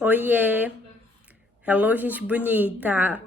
Oiê! Hello, gente bonita!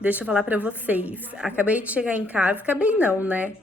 Deixa eu falar pra vocês. Acabei de chegar em casa. Acabei não, né?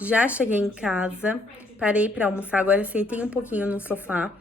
Já cheguei em casa. Parei pra almoçar. Agora sentei um pouquinho no sofá.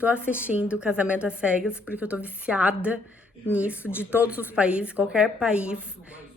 Tô assistindo Casamento às Cegas, porque eu tô viciada nisso, de todos os países. Qualquer país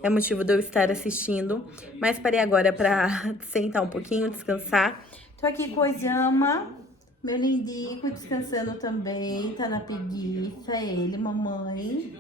é motivo de eu estar assistindo. Mas parei agora pra sentar um pouquinho, descansar. Tô aqui com o Osama. Meu lindico descansando também, tá na preguiça, ele, mamãe,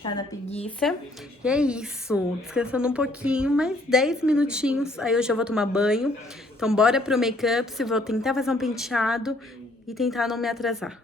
tá na preguiça. E é isso, descansando um pouquinho, mais 10 minutinhos, aí eu já vou tomar banho. Então bora pro make-up, se vou tentar fazer um penteado e tentar não me atrasar.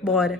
Bora.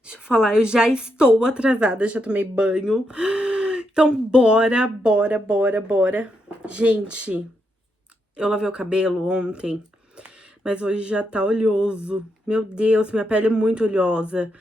Deixa eu falar, eu já estou atrasada, já tomei banho. Então bora. Gente, eu lavei o cabelo ontem. Mas hoje já tá oleoso. Meu Deus, minha pele é muito oleosa.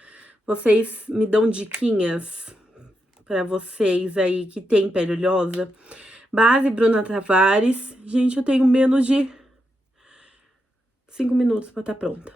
Vocês me dão diquinhas pra vocês aí que tem pele oleosa? Base Bruna Tavares. Gente, eu tenho menos de 5 minutos pra tá pronta.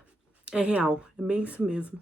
É real, é bem isso mesmo.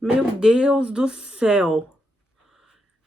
Meu Deus do céu.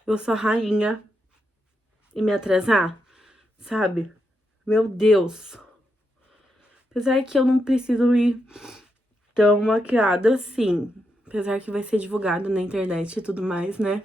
Eu sou a rainha e me atrasar, sabe? Meu Deus. Apesar que eu não preciso ir tão maquiada assim. Apesar que vai ser divulgado na internet e tudo mais, né?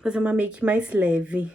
Fazer uma make mais leve.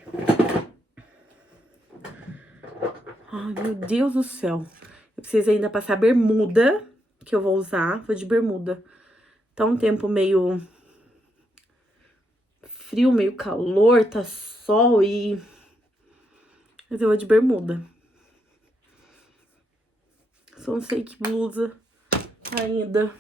Ai, meu Deus do céu. Eu preciso ainda passar bermuda, que eu vou usar. Vou de bermuda. Tá um tempo meio frio, meio calor, tá sol e... Mas eu vou de bermuda. Só não sei que blusa ainda.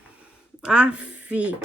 Aff.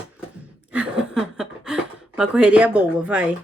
Uma correria boa, vai. O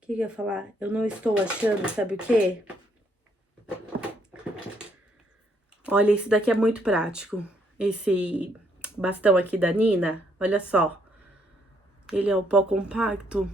que eu ia falar? Eu não estou achando, sabe o quê? Olha, esse daqui é muito prático. Esse bastão aqui da Nina, olha só. Ele é o pó compacto.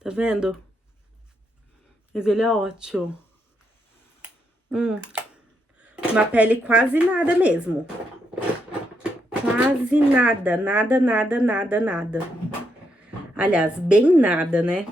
Tá vendo? Mas ele é ótimo. Uma pele quase nada mesmo. Quase nada, nada. Aliás, bem nada, né?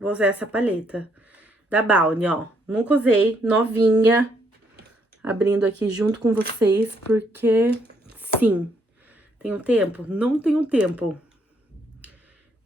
Vou usar essa paleta da Balne, ó. Nunca usei, novinha. Abrindo aqui junto com vocês, porque sim. Tenho tempo? Não tenho tempo.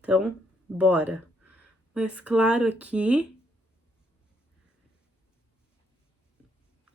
Então, bora. Mais claro aqui.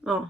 Ó.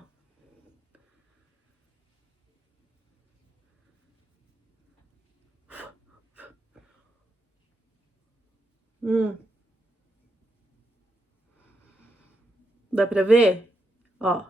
Dá pra ver? Ó.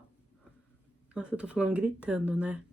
Nossa, eu tô falando gritando, né?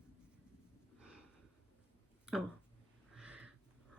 Ó.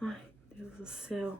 Ai, Deus do céu.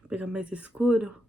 Vou pegar mais escuro.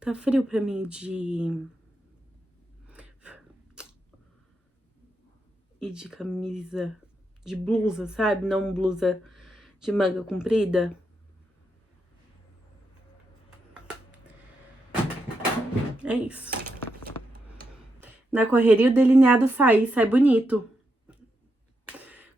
Tá frio pra mim de... E de camisa, de blusa, sabe? Não blusa de manga comprida. É isso. Na correria o delineado sai bonito.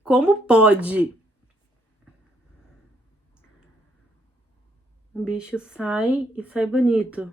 Como pode? O bicho sai e sai bonito.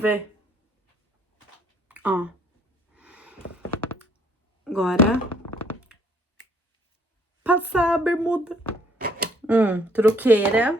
Vê. Ó. Agora, passar a bermuda. Truqueira.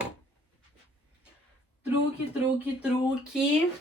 Truque.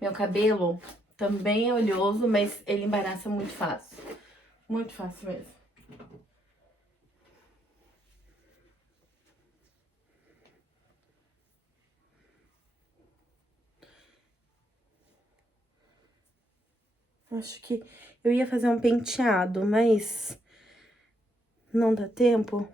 Meu cabelo também é oleoso, mas ele embaraça muito fácil. Muito fácil mesmo. Acho que eu ia fazer um penteado, mas não dá tempo.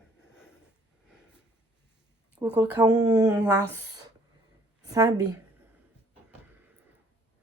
Vou colocar um laço, sabe?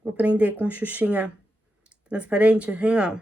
Vou prender com xuxinha transparente, assim, ó.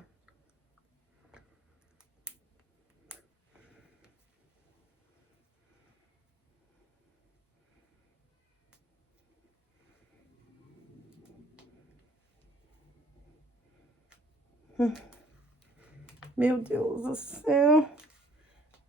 Meu Deus do céu.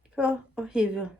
Ficou horrível.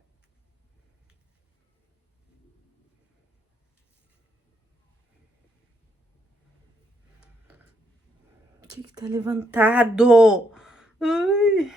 O que tá levantado? Ai.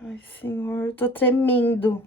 Ai, senhor, eu tô tremendo.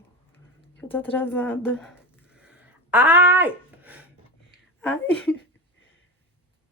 Eu tô atrasada. Ai! Ai!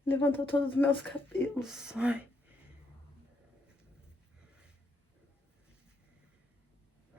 Levantou todos os meus cabelos. Ai.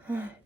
Ai.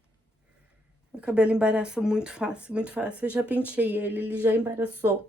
Meu cabelo embaraça muito fácil, muito fácil. Eu já penteei ele já embaraçou.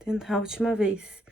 Tentar a última vez.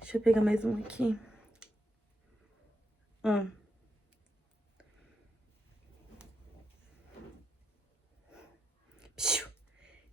Deixa eu pegar mais um aqui.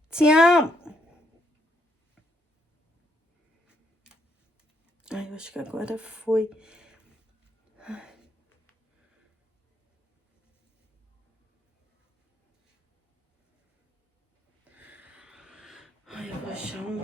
Te amo! Ai, eu acho que agora foi. Ai, eu vou achar um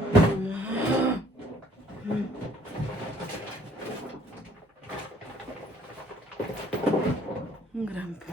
grampo.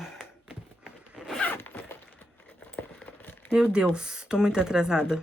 Meu Deus, tô muito atrasada.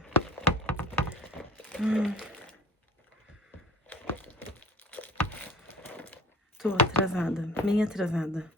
Tô atrasada, bem atrasada.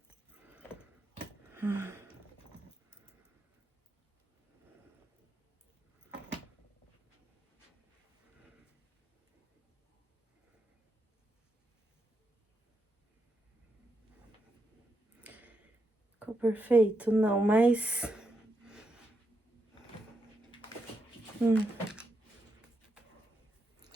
Ficou perfeito? Não, mas...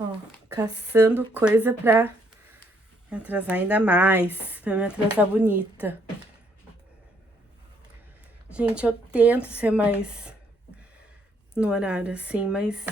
Ó, caçando coisa pra me atrasar ainda mais, pra me atrasar bonita. Gente, eu tento ser mais no horário, assim, mas...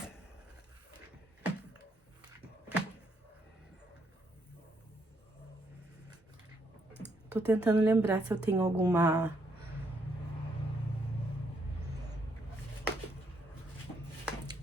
Tô tentando lembrar se eu tenho alguma...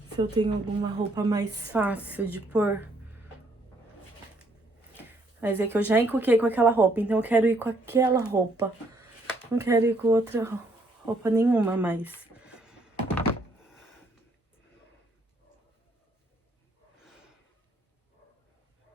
Se eu tenho alguma roupa mais fácil de pôr. Mas é que eu já encuquei com aquela roupa, então eu quero ir com aquela roupa. Não quero ir com outra roupa nenhuma mais.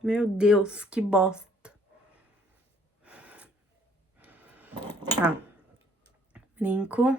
Meu Deus, que bosta. Tá. Brinco.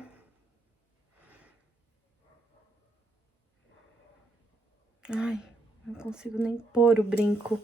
Ai, não consigo nem pôr o brinco.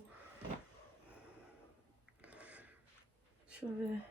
Deixa eu ver.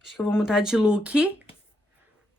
Acho que eu vou mudar de look.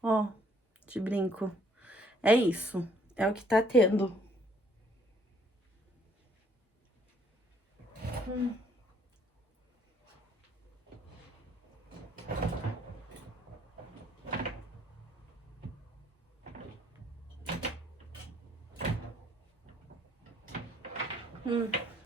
Ó, de brinco. É isso. É o que tá tendo.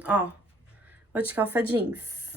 Ó, vou de calça jeans.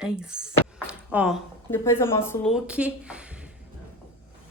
É isso. Ó, depois eu mostro o look.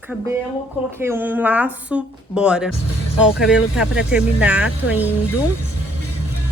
Cabelo, coloquei um laço, bora. Ó, o cabelo tá pra terminar, tô indo.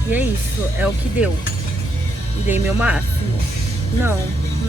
E é isso, é o que deu. E dei meu máximo. Não,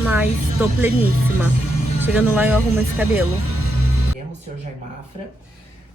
mas tô pleníssima. Chegando lá eu arrumo esse cabelo. O Sr. Jair Mafra.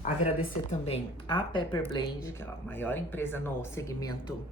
Agradecer também a Pepper Blend, que é a maior empresa no segmento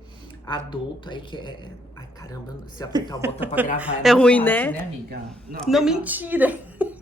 adulto aí, que é... Ai, caramba, se apertar o botão pra gravar É ruim, fácil, né? Amiga? Não, mentira.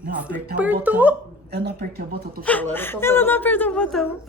Não, apertar Apertou. o botão... Eu não apertei o botão, tô falando, Ela não apertou o botão.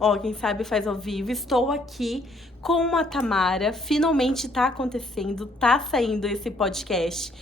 Ó, quem sabe faz ao vivo. Estou aqui com a Tamara. Finalmente tá acontecendo, tá saindo esse podcast.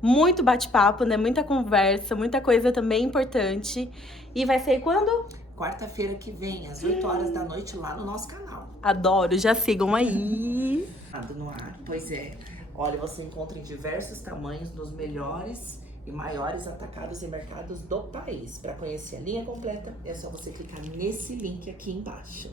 Muito bate-papo, né? Muita conversa, muita coisa também importante. E vai sair quando? Quarta-feira que vem, às 8 horas da noite, lá no nosso canal. Adoro, já sigam aí. No ar. Pois é. Olha, você encontra em diversos tamanhos, nos melhores e maiores atacados e mercados do país. Para conhecer a linha completa, é só você clicar nesse link aqui embaixo.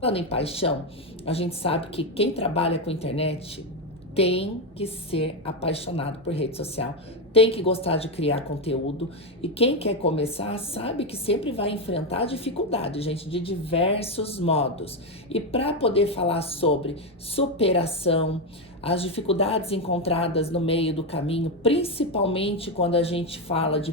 Falando em paixão, a gente sabe que quem trabalha com internet tem que ser apaixonado por rede social, tem que gostar de criar conteúdo, e quem quer começar sabe que sempre vai enfrentar dificuldades, gente, de diversos modos. E para poder falar sobre superação, as dificuldades encontradas no meio do caminho, principalmente quando a gente fala de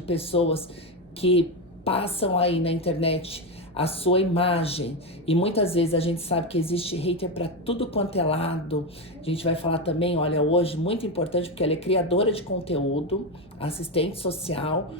pessoas que passam aí na internet a sua imagem, e muitas vezes a gente sabe que existe hater para tudo quanto é lado. A gente vai falar também, olha, hoje, muito importante, porque ela é criadora de conteúdo, assistente social,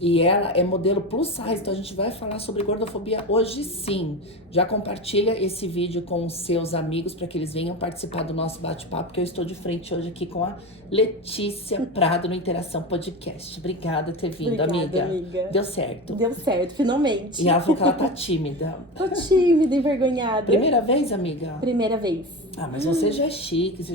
e ela é modelo plus size, então a gente vai falar sobre gordofobia hoje sim. Já compartilha esse vídeo com os seus amigos para que eles venham participar do nosso bate-papo, porque eu estou de frente hoje aqui com a Letícia Prado no Interação Podcast. Obrigada por ter vindo, Obrigada, amiga. Deu certo. Deu certo, finalmente. E ela falou que ela tá tímida. Tô tímida, envergonhada. Primeira vez, amiga? Primeira vez. Ah, mas você já é chique, você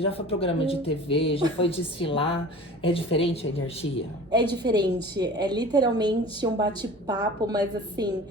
já foi programa de TV, já foi desfilar. É diferente a energia? É diferente, é literalmente um bate-papo, mas assim,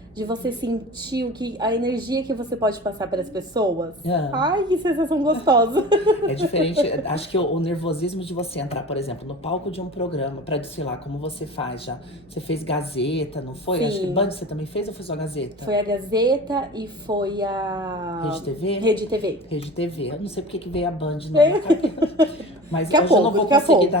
de você sentir a energia que você pode passar para as pessoas. Ai, que sensação gostosa. É diferente, acho que o nervosismo de você entrar, por exemplo, no palco de um programa para desfilar, como você faz já. Você fez Gazeta, não foi? Sim. Acho que Band você também fez ou foi só Gazeta? Foi a Gazeta e foi a... Rede TV? Rede TV. Rede TV. Eu não sei porque que veio a Band na minha cabeça. Mas hoje eu não vou conseguir dar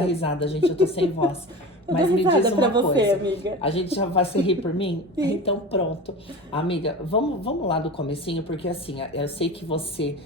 risada, gente, eu tô sem voz. Mas me diz uma coisa, amiga. A gente já vai se rir por mim? Então pronto. Amiga, vamos lá do comecinho, porque assim, eu sei que você,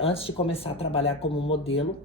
antes de começar a trabalhar como modelo,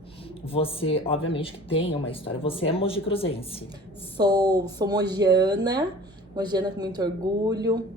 você, obviamente, que tem uma história. Você é mojicruzense. Sou mogiana com muito orgulho.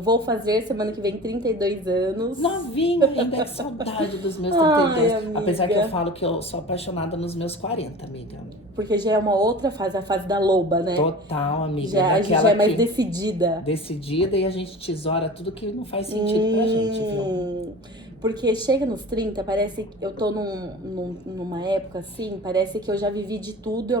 Vou fazer semana que vem 32 anos. Novinho ainda, que saudade dos meus 32. Ai, apesar que eu falo que eu sou apaixonada nos meus 40, amiga. Porque já é uma outra fase, a fase da loba, né? Total, amiga. A gente já é mais decidida. Decidida, e a gente tesoura tudo que não faz sentido pra gente, viu? Porque chega nos 30, parece que eu tô numa época assim, parece que eu já vivi de tudo e ao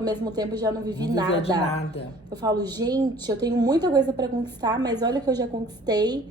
mesmo tempo já não vivi nada. De nada. Eu falo, gente, eu tenho muita coisa pra conquistar, mas olha o que eu já conquistei.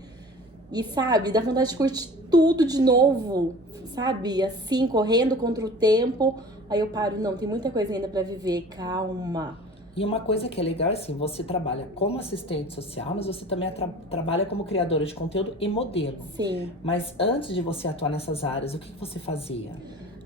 E sabe, dá vontade de curtir tudo de novo, sabe? Assim, correndo contra o tempo. Aí eu paro, não, tem muita coisa ainda pra viver, calma. E uma coisa que é legal é assim, você trabalha como assistente social, mas você também trabalha como criadora de conteúdo e modelo. Sim. Mas antes de você atuar nessas áreas, o que você fazia?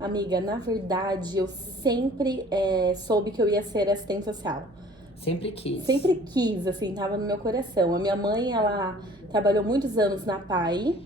Amiga, na verdade, eu sempre soube que eu ia ser assistente social. Sempre quis? Sempre quis, assim, tava no meu coração. A minha mãe, ela trabalhou muitos anos na PAI.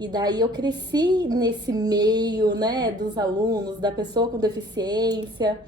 E daí eu cresci nesse meio, né, dos alunos, da pessoa com deficiência.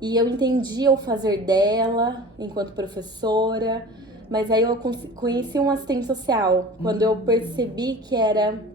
E eu entendia o fazer dela enquanto professora, mas aí eu conheci um assistente social, quando eu percebi que era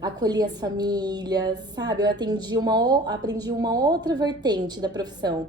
acolher as famílias, sabe? Eu aprendi uma outra vertente da profissão.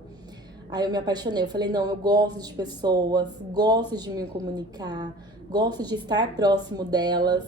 Aí eu me apaixonei, eu falei, não, eu gosto de pessoas, gosto de me comunicar, gosto de estar próximo delas.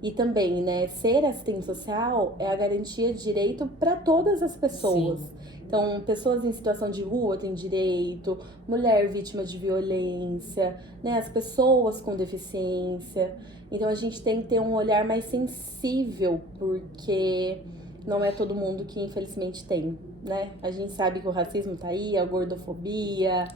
E também, né, ser assistente social é a garantia de direito para todas as pessoas. Sim. Então, pessoas em situação de rua têm direito, mulher vítima de violência, né, as pessoas com deficiência. Então, a gente tem que ter um olhar mais sensível, porque não é todo mundo que, infelizmente, tem, né? A gente sabe que o racismo tá aí, a gordofobia,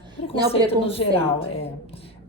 né, o preconceito. No geral,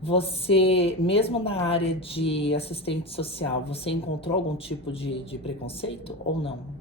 Você, mesmo na área de assistente social, você encontrou algum tipo de preconceito ou não?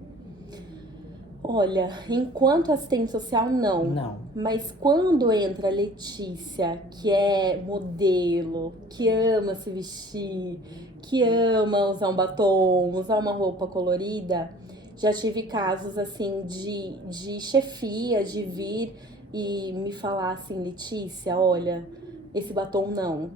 Olha, enquanto assistente social, não. Não. Mas quando entra a Letícia, que é modelo, que ama se vestir, que ama usar um batom, usar uma roupa colorida, já tive casos, assim, de chefia, de vir e me falar assim, Letícia, olha, esse batom não,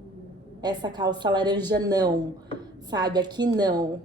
essa calça laranja não, sabe? Aqui não.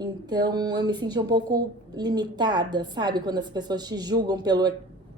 Então, eu me senti um pouco limitada, sabe? Quando as pessoas te julgam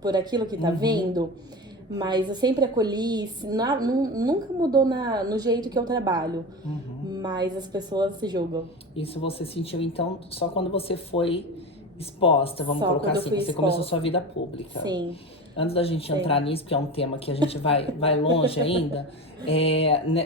por aquilo que tá vendo. Mas eu sempre acolhi, nunca mudou no jeito que eu trabalho. Mas as pessoas se julgam. Isso você sentiu, então, só quando você foi exposta, vamos Só colocar quando eu assim, fui você começou exposta. sua vida pública. Sim. Antes da gente entrar nisso, porque é um tema que a gente vai longe ainda,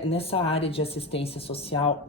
nessa área de assistência social,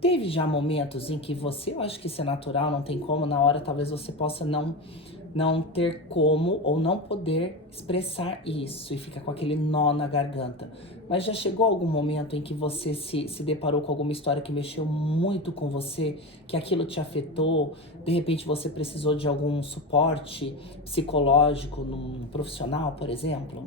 teve já momentos em que você, eu acho que isso é natural, não tem como, na hora talvez você possa não ter como ou não poder expressar isso e fica com aquele nó na garganta. Mas já chegou algum momento em que você se deparou com alguma história que mexeu muito com você, que aquilo te afetou, de repente você precisou de algum suporte psicológico num profissional, por exemplo?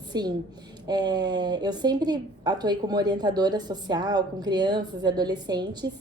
Sim. Eu sempre atuei como orientadora social com crianças e adolescentes.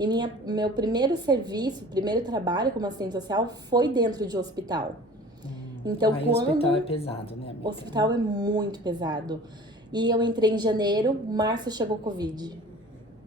E meu primeiro serviço, primeiro trabalho como assistente social foi dentro de hospital. Então, Aí o hospital é pesado, né, amiga? O hospital é muito pesado. E eu entrei em janeiro, março chegou o Covid.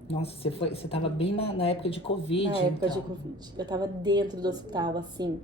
Nossa, você tava bem na época de Covid, Na época de então. Covid. Eu tava dentro do hospital, assim.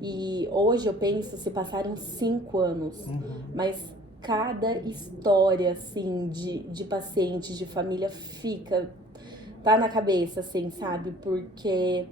E hoje eu penso, se passaram 5 anos. Mas cada história, assim, de paciente, de família tá na cabeça, assim, sabe? Porque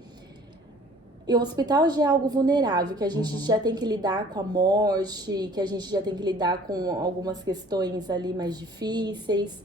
o hospital já é algo vulnerável, que a gente já tem que lidar com a morte, que a gente já tem que lidar com algumas questões ali mais difíceis.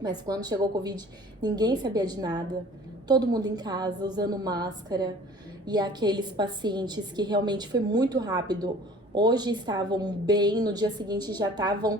Mas quando chegou o Covid, ninguém sabia de nada. Todo mundo em casa, usando máscara. E aqueles pacientes que realmente foi muito rápido. Hoje estavam bem, no dia seguinte já estavam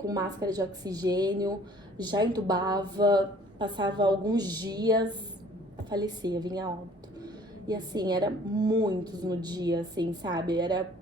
com máscara de oxigênio, já entubava, passava alguns dias, falecia, vinha a óbito. E assim, era muitos no dia, assim, sabe? Era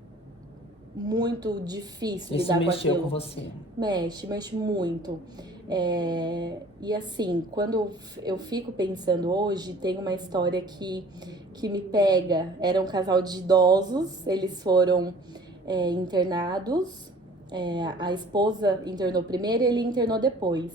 muito difícil lidar com aquilo. Isso mexeu com você? Mexe muito. E assim, quando eu fico pensando hoje, tem uma história que me pega. Era um casal de idosos, eles foram internados. A esposa internou primeiro e ele internou depois.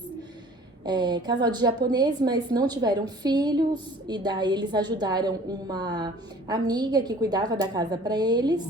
Casal de japonês, mas não tiveram filhos, e daí eles ajudaram uma amiga que cuidava da casa para eles.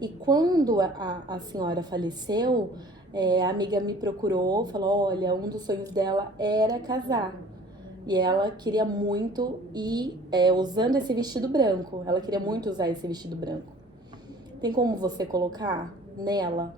E quando a senhora faleceu, a amiga me procurou, falou: olha, um dos sonhos dela era casar. E ela queria muito ir usando esse vestido branco. Ela queria muito usar esse vestido branco. Tem como você colocar nela?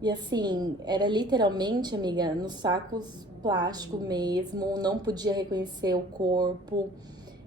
E assim, era literalmente, amiga, nos sacos plástico mesmo, não podia reconhecer o corpo.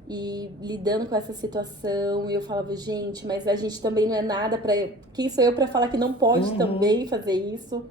E lidando com essa situação, e eu falava, gente, mas a gente também não é nada pra... Quem sou eu pra falar que não pode também fazer isso?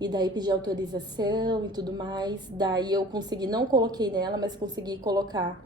E daí pedi autorização e tudo mais. Daí eu consegui, não coloquei nela, mas consegui colocar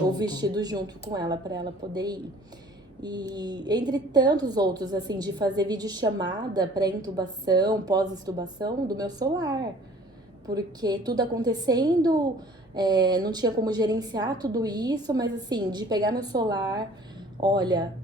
o vestido junto com ela, pra ela poder ir. E entre tantos outros, assim, de fazer videochamada pré-intubação, pós-intubação do meu celular. Porque tudo acontecendo, não tinha como gerenciar tudo isso, mas assim, de pegar meu celular, olha,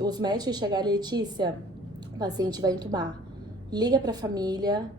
os médicos chegaram, Letícia, o paciente vai intubar. Liga pra família,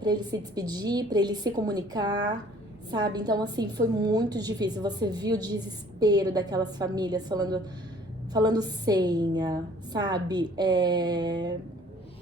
pra ele se despedir, pra ele se comunicar, sabe? Então, assim, foi muito difícil. Você viu o desespero daquelas famílias falando senha, sabe?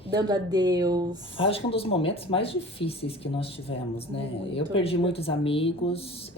Dando adeus. Acho que é um dos momentos mais difíceis que nós tivemos, né? Muito. Eu perdi muitos amigos.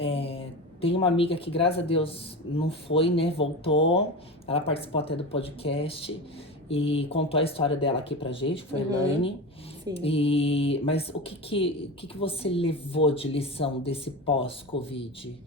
Tem uma amiga que, graças a Deus, não foi, né? Voltou. Ela participou até do podcast e contou a história dela aqui pra gente, que foi a Elaine. Sim. Mas o que você levou de lição desse pós-Covid?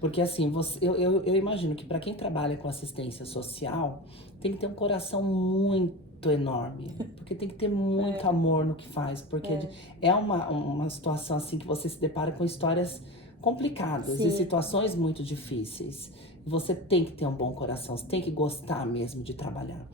Porque assim, eu imagino que para quem trabalha com assistência social, tem que ter um coração muito enorme. Porque tem que ter muito amor no que faz. Porque é uma situação assim que você se depara com histórias complicadas e situações muito difíceis. E você tem que ter um bom coração, você tem que gostar mesmo de trabalhar.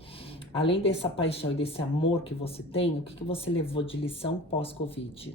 Além dessa paixão e desse amor que você tem, o que você levou de lição pós-Covid?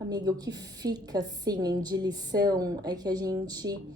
Amiga, o que fica, assim, de lição é que a gente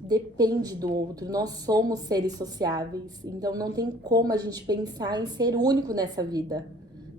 depende do outro. Nós somos seres sociáveis, então não tem como a gente pensar em ser único nessa vida,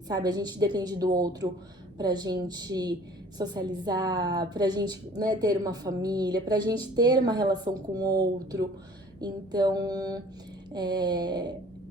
sabe? A gente depende do outro pra gente socializar, pra gente, né, ter uma família, pra gente ter uma relação com o outro. Então,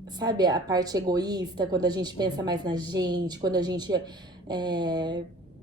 sabe, a parte egoísta, quando a gente pensa mais na gente, quando a gente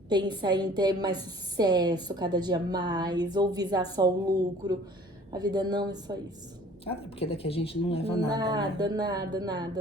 pensa em ter mais sucesso cada dia mais, ou visar só o lucro. A vida não é só isso. Até porque daqui a gente não leva nada, né?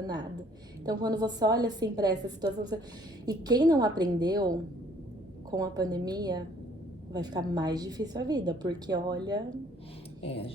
Nada. Então, quando você olha assim pra essa situação, e quem não aprendeu com a pandemia, vai ficar mais difícil a vida, porque olha,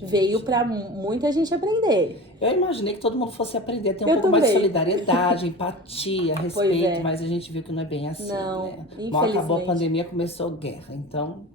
veio pra muita gente aprender. Eu imaginei que todo mundo fosse aprender a ter um Eu pouco mais de também. solidariedade, empatia, respeito, é. mas a gente viu que não é bem assim, Não, né? Mal infelizmente. acabou a pandemia, começou guerra, então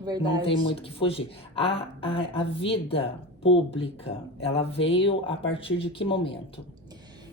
Verdade. não tem muito o que fugir. A vida pública, ela veio a partir de que momento?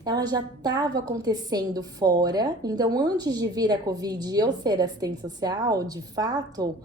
Ela já estava acontecendo fora, então antes de vir a Covid e eu ser assistente social, de fato,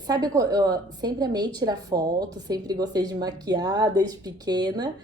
sabe, eu sempre amei tirar foto, sempre gostei de maquiar desde pequena,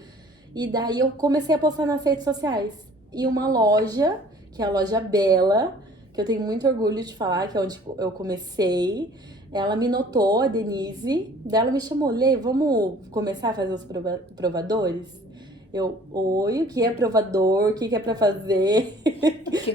e daí eu comecei a postar nas redes sociais. E uma loja, que é a Loja Bela, que eu tenho muito orgulho de falar, que é onde eu comecei, ela me notou, a Denise, dela me chamou, Lê, vamos começar a fazer os provadores? Eu, oi, o que é provador? O que é pra fazer?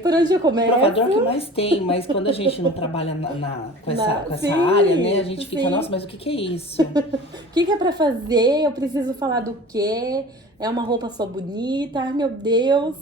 Por onde eu começo? Provador que mais tem, mas quando a gente não trabalha com essa Sim, área, né? A gente fica, sim. nossa, mas o que é isso? O que é pra fazer? Eu preciso falar do quê? É uma roupa só bonita? Ai, meu Deus!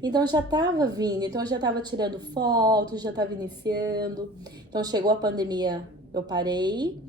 Então já tava vindo, então eu já tava tirando fotos, já tava iniciando. Então chegou a pandemia, eu parei.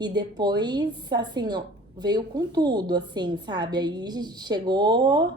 E depois, assim, ó, veio com tudo, assim, sabe? Aí chegou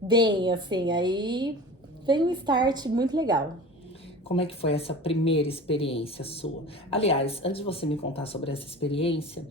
bem, assim, aí veio um start muito legal. Como é que foi essa primeira experiência sua? Aliás, antes de você me contar sobre essa experiência,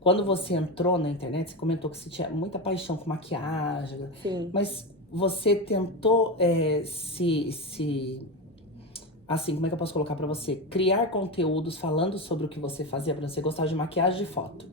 quando você entrou na internet, você comentou que você tinha muita paixão com maquiagem. Sim. Mas você tentou assim, como é que eu posso colocar pra você? Criar conteúdos falando sobre o que você fazia, pra você gostar de maquiagem, de foto.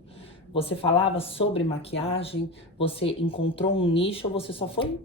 Você falava sobre maquiagem, você encontrou um nicho ou você só foi,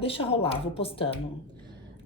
deixa rolar, vou postando?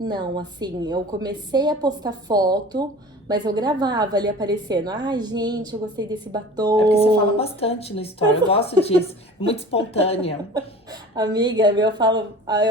Não, assim, eu comecei a postar foto, mas eu gravava ali aparecendo. Ai, gente, eu gostei desse batom. É porque você fala bastante no story, eu gosto disso, é muito espontânea. Amiga, eu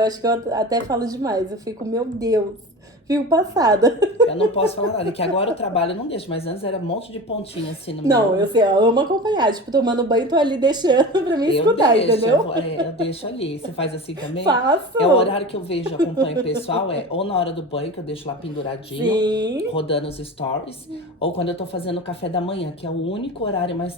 acho que eu até falo demais. Eu fico, meu Deus, fico passada. Eu não posso falar nada, que agora o trabalho eu não deixo, mas antes era um monte de pontinha assim no meu. Não, eu sei, eu amo acompanhar. Tipo, tomando banho, tô ali deixando pra mim escutar, entendeu? Eu deixo ali. Você faz assim também? Faço. É o horário que eu vejo, acompanho o pessoal, ou na hora do banho, que eu deixo lá penduradinho, Sim. rodando os stories, ou quando eu tô fazendo o café da manhã, que é o único horário mais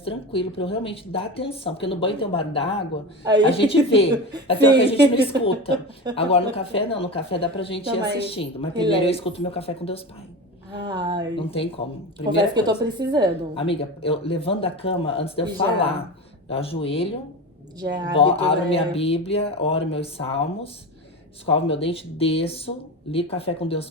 tranquilo pra eu realmente dar atenção. Porque no banho tem um barulho da água, Aí... a gente vê, até o que a Sim. gente não escuta. Agora no café não, no café dá pra gente ir Não, mas assistindo. Mas primeiro eu relax. escuto meu café com Deus Pai. Ai, Não tem como. Primeira confesso que eu tô coisa. precisando. Amiga, eu levanto da cama, antes de eu Já. falar, eu ajoelho, Já é hábito, abro né? minha Bíblia, oro meus salmos, escovo meu dente, desço, ligo café com Deus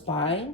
Pai.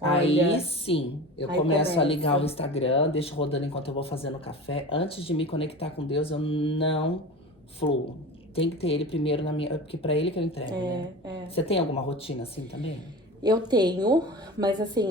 Olha. Aí sim, eu Aí começo a começa. ligar o Instagram, deixo rodando enquanto eu vou fazendo café. Antes de me conectar com Deus, eu não fluo. Tem que ter ele primeiro na minha... Porque pra ele que eu entrego, né? Você tem alguma rotina assim também? Eu tenho, mas assim,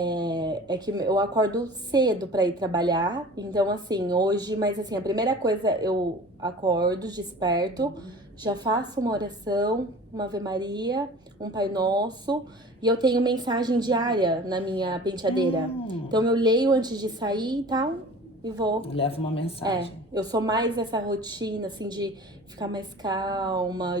é que eu acordo cedo pra ir trabalhar. Então, assim, hoje, mas assim, a primeira coisa, eu acordo, desperto, já faço uma oração, uma Ave Maria, um Pai Nosso, e eu tenho mensagem diária na minha penteadeira. Então, eu leio antes de sair e tal, e vou. Leva uma mensagem. Eu sou mais essa rotina, assim, de ficar mais calma,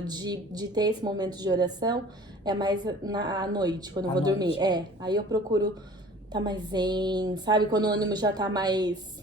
de ter esse momento de oração. É mais à noite, quando eu vou dormir. Aí eu procuro tá mais zen, sabe? Quando o ânimo já tá mais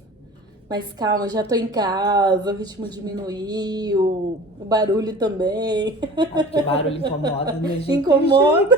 calmo, já tô em casa, o ritmo diminuiu, o barulho também. Porque barulho incomoda, né, gente? Incomoda.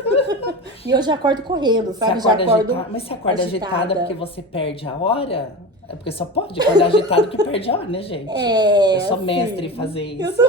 E eu já acordo correndo, sabe? Você acorda mas você acorda agitada porque você perde a hora? É porque só pode acordar agitado que perde a hora, né, gente? Eu sou mestre em fazer isso.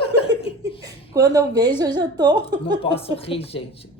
Quando eu vejo, eu já tô... Não posso rir, gente.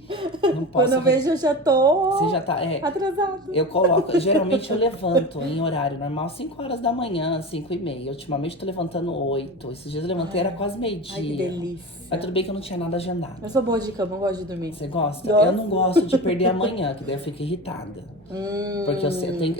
Não posso Quando eu vejo, eu já tô Você já tá, atrasada. Eu coloco, geralmente eu levanto em horário normal, 5 horas da manhã, 5h30. Ultimamente eu tô levantando 8. Esses dias eu levantei, era quase meio-dia. Ai, que delícia. Mas tudo bem que eu não tinha nada agendado. Eu sou boa de cama, eu gosto de dormir. Você gosta? Gosto. Eu não gosto de perder a manhã, que daí eu fico irritada. Porque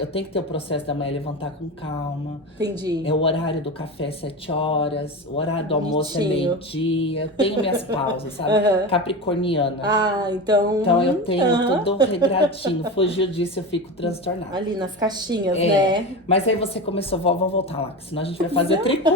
eu tenho que ter o processo da manhã levantar com calma. Entendi. É o horário do café 7 horas, o horário do almoço é Bonitinho. meio-dia. Eu tenho minhas pausas, sabe? Aham. Capricorniana. Ah, então. Então eu tenho Aham. tudo regradinho. Fugiu disso, eu fico transtornada. Ali nas caixinhas, É, né? mas aí você começou, vamos voltar lá, que senão a gente vai fazer tricô.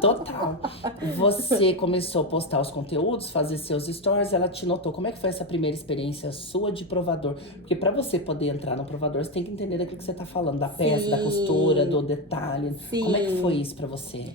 Total. Você começou a postar os conteúdos, fazer seus stories, ela te notou. Como é que foi essa primeira experiência sua de provador? Porque pra você poder entrar no provador, você tem que entender daquilo que você tá falando, da peça, da costura, do detalhe. Sim. Como é que foi isso pra você?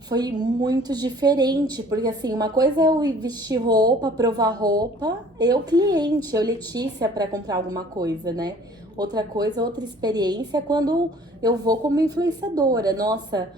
Foi muito diferente, porque assim, uma coisa é eu ir vestir roupa, provar roupa, eu cliente, eu Letícia pra comprar alguma coisa, né? Outra coisa, outra experiência é quando eu vou como influenciadora. Nossa,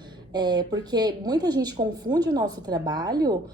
porque muita gente confunde o nosso trabalho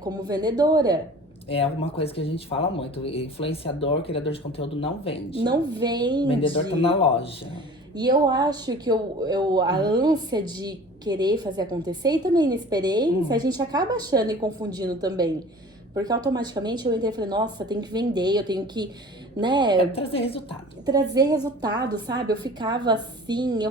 como vendedora. É uma coisa que a gente fala muito. Influenciador, criador de conteúdo não vende. Não vende. Vendedor tá na loja. E eu acho que a ânsia de querer fazer acontecer e também inexperiência, a gente acaba achando e confundindo também. Porque automaticamente eu entrei e falei, nossa, tem que vender, eu tenho que, né? É trazer resultado. Trazer resultado, sabe? Eu ficava assim, eu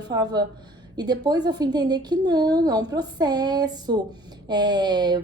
falava. E depois eu fui entender que não, é um processo.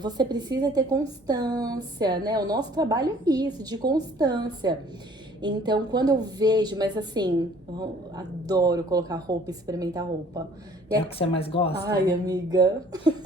Você precisa ter constância, né? O nosso trabalho é isso, de constância. Então, quando eu vejo, mas assim, eu adoro colocar roupa, experimentar roupa. É o que você mais gosta? Ai, amiga.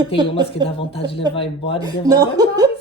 Tem umas que dá vontade de levar embora e Não. devolver mais.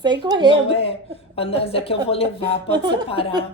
Sem correr. Não é? Mas é que eu vou levar, pode separar.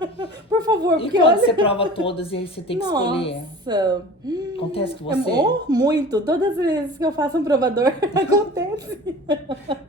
Por favor, E porque quando olha. você prova todas e aí você tem que escolher? Nossa. Acontece com você? Muito. Todas as vezes que eu faço um provador, acontece.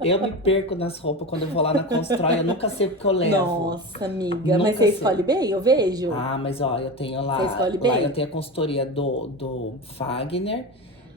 Eu me perco nas roupas quando eu vou lá na Constrói, eu nunca sei o que eu levo. Nossa, amiga. Nunca Mas você sei. escolhe bem? Eu vejo. Ah, mas ó, eu tenho lá. Você escolhe Lá bem? eu tenho a consultoria do Fagner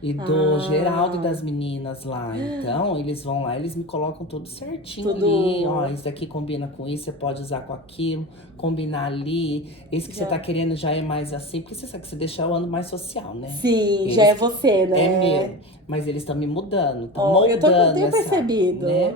e do Geraldo e das meninas lá. Então, eles vão lá, eles me colocam tudo certinho Tudo. ali. Ó, isso daqui combina com isso, você pode usar com aquilo, combinar ali. Esse que você tá querendo já é mais assim, porque você sabe que você deixa o ano mais social, né? Sim, Eles já é você, né? É meu. Mas eles estão me mudando, estão Ó, moldando eu tenho essa, percebido. né?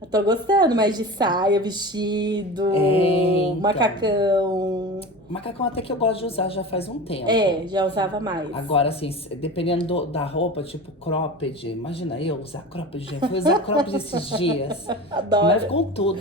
Eu tô gostando mais de saia, vestido, Então. macacão. Macacão até que eu gosto de usar já faz um tempo. Já usava mais. Agora, assim, dependendo da roupa, tipo cropped, imagina eu usar cropped, gente. Fui usar cropped esses dias. Adoro. Mas com tudo.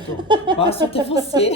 O assunto é você.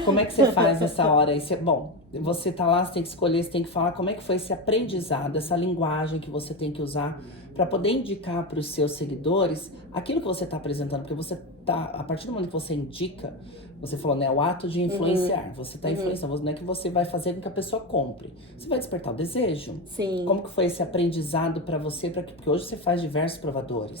Como é que você faz nessa hora aí? Bom, você tá lá, você tem que escolher, você tem que falar como é que foi esse aprendizado, essa linguagem que você tem que usar para poder indicar para os seus seguidores aquilo que você tá apresentando. Porque você tá, a partir do momento que você indica, você falou, né? O ato de influenciar. Você tá influenciando, não é que você vai fazer com que a pessoa compre. Você vai despertar o desejo. Sim. Como que foi esse aprendizado para você? Porque hoje você faz diversos provadores.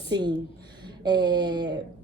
Sim.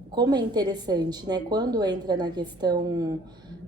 Como é interessante, né? Quando entra na questão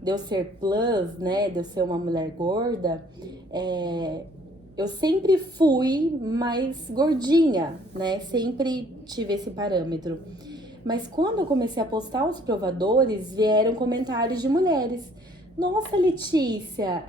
de eu ser plus, né? De eu ser uma mulher gorda, eu sempre fui mais gordinha, né? Sempre tive esse parâmetro. Mas quando eu comecei a postar os provadores, vieram comentários de mulheres. Nossa, Letícia,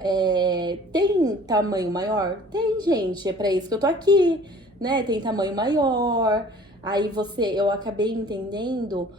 tem tamanho maior? Tem, gente, é pra isso que eu tô aqui, né? Tem tamanho maior. Aí eu acabei entendendo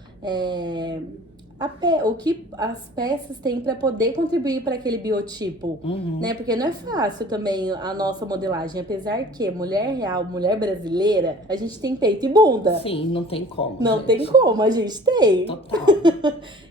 o que as peças têm para poder contribuir para aquele biotipo, né? Porque não é fácil também a nossa modelagem, apesar que mulher real, mulher brasileira, a gente tem peito e bunda. Sim, não tem como. Não gente. tem como, a gente tem. Total.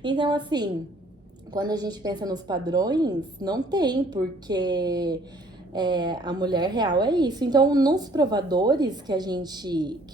Então, assim, quando a gente pensa nos padrões, não tem, porque a mulher real é isso. Então, nos provadores que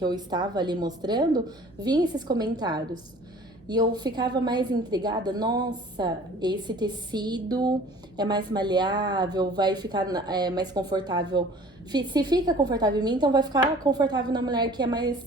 eu estava ali mostrando, vinha esses comentários. E eu ficava mais intrigada, nossa, esse tecido é mais maleável, vai ficar mais confortável. Se fica confortável em mim, então vai ficar confortável na mulher que é mais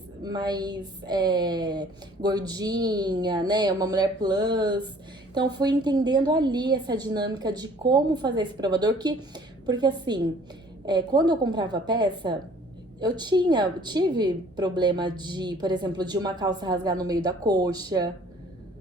gordinha, né? Uma mulher plus. Então, fui entendendo ali essa dinâmica de como fazer esse provador, porque assim, quando eu comprava peça, eu tive problema por exemplo, de uma calça rasgar no meio da coxa,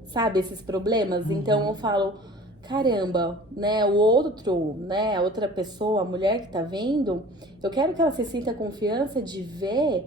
sabe, esses problemas. Então eu falo, caramba, né, o outro, né, a outra pessoa, a mulher que tá vendo, eu quero que ela se sinta confiança de ver,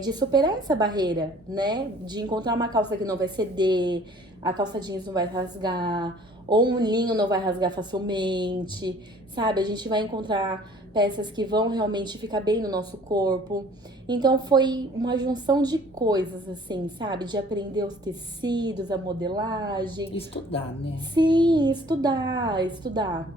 de superar essa barreira, né, de encontrar uma calça que não vai ceder, a calça jeans não vai rasgar, ou um linho não vai rasgar facilmente, sabe? A gente vai encontrar peças que vão realmente ficar bem no nosso corpo. Então foi uma junção de coisas, assim, sabe? De aprender os tecidos, a modelagem. Estudar, né? Sim, estudar.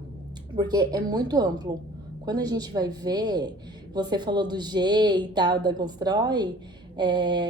Porque é muito amplo. Quando a gente vai ver, você falou do G e tal, da Constrói,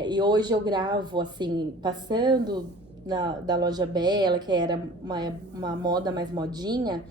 e hoje eu gravo, assim, passando da loja Bela, que era uma moda mais modinha,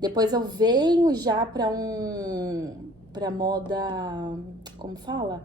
depois eu venho já pra moda, como fala?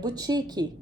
Boutique.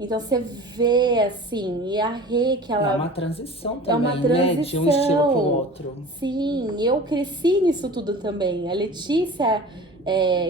Então você vê assim, e a Rê que ela. É uma transição É uma também, né? De um estilo pro outro. Sim, eu cresci nisso tudo também. A Letícia,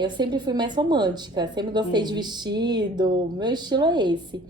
eu sempre fui mais romântica, sempre gostei de vestido, meu estilo é esse.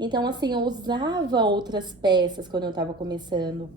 Então, assim, eu usava outras peças quando eu tava começando.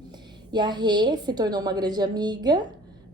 E a Rê se tornou uma grande amiga,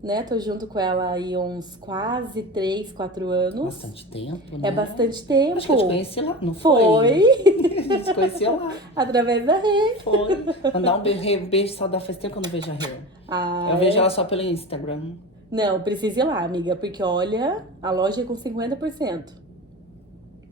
né? Tô junto com ela aí uns quase 3, 4 anos. Bastante tempo, né? É bastante tempo. Acho que eu te conheci lá, não Foi? A gente se conheceu lá. Através da Rê. Foi. Mandar um beijo, saudade, faz tempo que eu não vejo a Rê. Ah, Eu vejo ela só pelo Instagram. Não, precisa ir lá, amiga, porque olha, a loja é com 50%.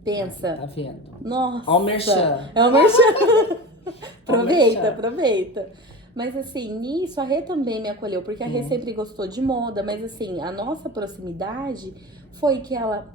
Pensa. Tá vendo? Nossa. Ó o merchan. É o merchan. merchan. Aproveita. Mas assim, nisso a Rê também me acolheu, porque a Rê sempre gostou de moda, mas assim, a nossa proximidade foi que ela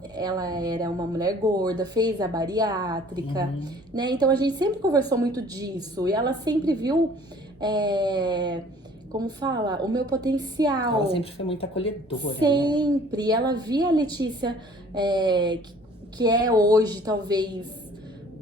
era uma mulher gorda, fez a bariátrica, né? Então a gente sempre conversou muito disso, e ela sempre viu, como fala, o meu potencial. Ela sempre foi muito acolhedora. Sempre. Né? Ela via a Letícia, que é hoje, talvez,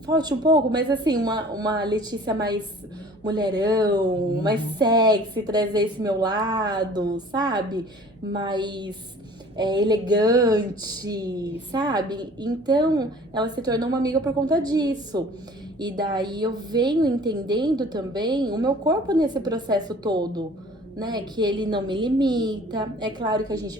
falte um pouco, mas assim, uma Letícia mais mulherão, mais sexy, trazer esse meu lado, sabe? Mais elegante, sabe? Então, ela se tornou uma amiga por conta disso. E daí eu venho entendendo também o meu corpo nesse processo todo, né? Que ele não me limita. É claro que a gente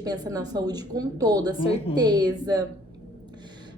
pensa na saúde com toda certeza.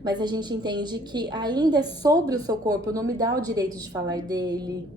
Mas a gente entende que ainda é sobre o seu corpo, não me dá o direito de falar dele,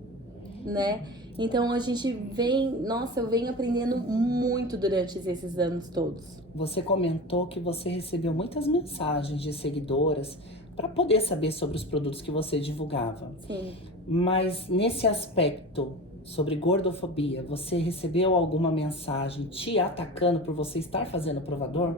né? Então a gente eu venho aprendendo muito durante esses anos todos. Você comentou que você recebeu muitas mensagens de seguidoras para poder saber sobre os produtos que você divulgava. Sim. Mas nesse aspecto sobre gordofobia, você recebeu alguma mensagem te atacando por você estar fazendo o provador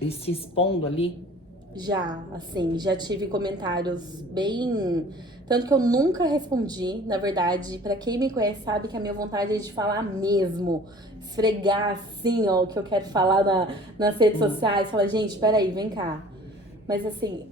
e se expondo ali? Já tive comentários bem... Tanto que eu nunca respondi, na verdade, pra quem me conhece sabe que a minha vontade é de falar mesmo. Esfregar assim, ó, o que eu quero falar nas redes sociais. Falar, gente, peraí, vem cá. Mas assim,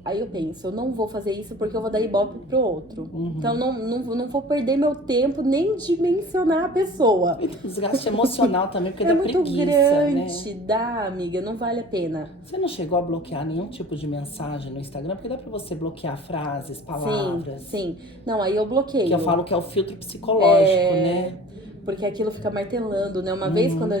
aí eu penso, eu não vou fazer isso porque eu vou dar ibope pro outro. Então não vou perder meu tempo nem de mencionar a pessoa. E desgaste emocional também, porque dá preguiça, muito grande, né? Dá, amiga, não vale a pena. Você não chegou a bloquear nenhum tipo de mensagem no Instagram? Porque dá pra você bloquear frases, palavras. Sim. Não, aí eu bloqueio. Que eu falo que é o filtro psicológico, né? Porque aquilo fica martelando, né? Uma vez quando a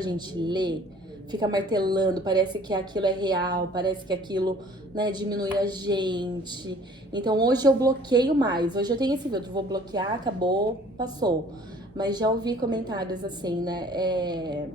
gente lê, fica martelando, parece que aquilo é real, parece que aquilo, né, diminui a gente. Então hoje eu bloqueio mais. Hoje eu tenho esse filtro, vou bloquear, acabou, passou. Mas já ouvi comentários assim, né?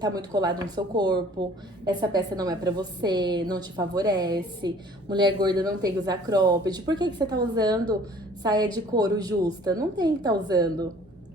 Tá muito colado no seu corpo, essa peça não é pra você, não te favorece, mulher gorda não tem que usar cropped, por que você tá usando saia de couro justa? Não tem que tá usando.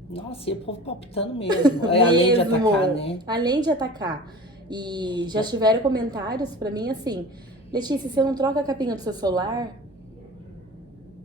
Nossa, e o povo palpitando mesmo. Além de atacar, né? Além de atacar. E já tiveram comentários pra mim assim, Letícia, você não troca a capinha do seu celular?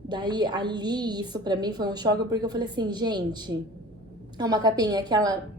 Daí ali, isso pra mim foi um choque, porque eu falei assim, gente, é uma capinha que ela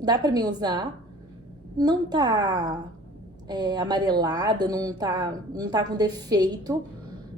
dá pra mim usar, não tá amarelada, não tá com defeito.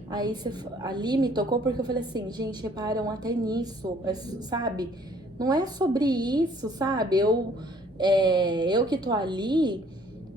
Aí ali me tocou porque eu falei assim, gente, reparam até nisso, sabe? Não é sobre isso, sabe? Eu que tô ali,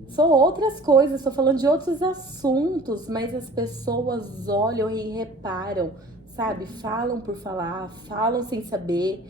sou outras coisas, tô falando de outros assuntos, mas as pessoas olham e reparam, sabe? Falam por falar, falam sem saber.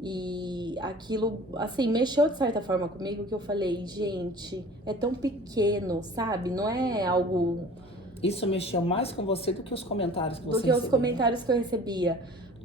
E aquilo, assim, mexeu de certa forma comigo, que eu falei, gente, é tão pequeno, sabe? Não é algo... Isso mexeu mais com você do que os comentários que você recebia. Do que os recebia. comentários que eu recebia.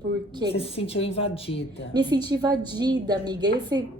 porque... Você se sentiu invadida. Me senti invadida, amiga.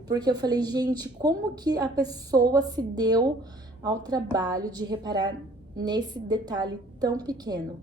Porque eu falei, gente, como que a pessoa se deu ao trabalho de reparar nesse detalhe tão pequeno?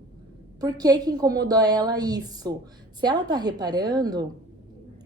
Por que que incomodou ela isso? Se ela tá reparando,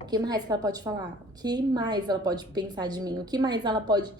o que mais que ela pode falar? O que mais ela pode pensar de mim? O que mais ela pode,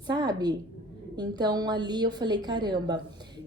sabe? Então ali eu falei, caramba,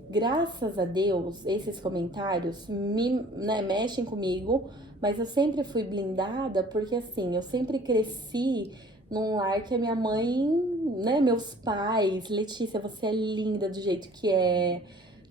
graças a Deus, esses comentários né, mexem comigo, mas eu sempre fui blindada porque assim, eu sempre cresci num lar que a minha mãe, né, meus pais, Letícia, você é linda do jeito que é.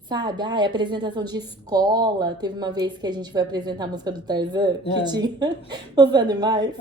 Sabe? Ah, apresentação de escola. Teve uma vez que a gente foi apresentar a música do Tarzan, que tinha os animais.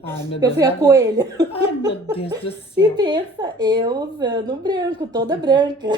Ai, meu Eu Deus. fui a coelha. Ai, meu Deus do E céu. pensa, eu usando branco, toda branca.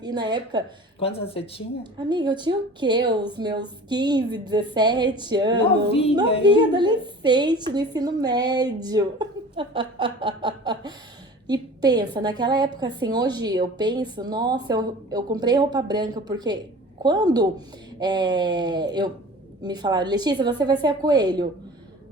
E na época, Quantos anos você tinha? amiga, eu tinha o quê? Os meus 15, 17 anos. Novinha Novinha, ainda. adolescente, no ensino médio. E pensa, naquela época, assim, hoje eu penso, nossa, eu comprei roupa branca, porque quando eu me falaram, Letícia, você vai ser a coelho.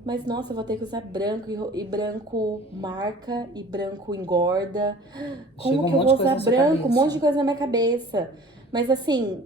Mas, nossa, eu vou ter que usar branco e branco marca e branco engorda. Como Chega um que eu monte vou de coisa usar na sua branco? Um cabeça. monte de coisa na minha cabeça. Mas assim,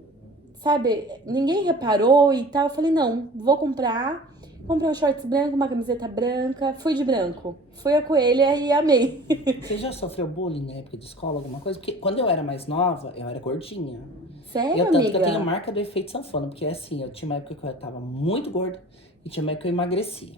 sabe, ninguém reparou e tal. Eu falei, não, vou comprar. Comprei um shorts branco, uma camiseta branca, fui de branco. Fui a coelha e amei. Você já sofreu bullying na época de escola, alguma coisa? Porque quando eu era mais nova, eu era gordinha. Sério, Tanto que eu tenho amiga? marca do efeito sanfona, porque assim, eu tinha uma época que eu tava muito gorda e tinha uma época que eu emagrecia.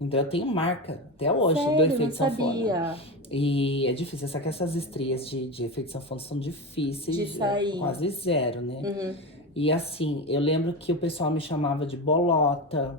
Então eu tenho marca até hoje do Sério, não efeito sanfona. sabia. E é difícil, só que essas estrias de efeito sanfona são De difíceis, sair. quase zero, né? Uhum. E assim, eu lembro que o pessoal me chamava de bolota,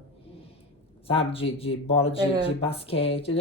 sabe? De bola de basquete.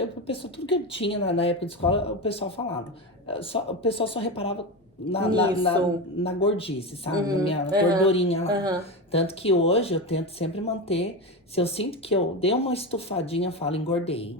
Tudo que eu tinha na época de escola, o pessoal falava. O pessoal só reparava Nisso. na gordice, sabe? Na Uhum. minha gordurinha lá. Aham. Tanto que hoje eu tento sempre manter. Se eu sinto que eu dei uma estufadinha, eu falo, engordei.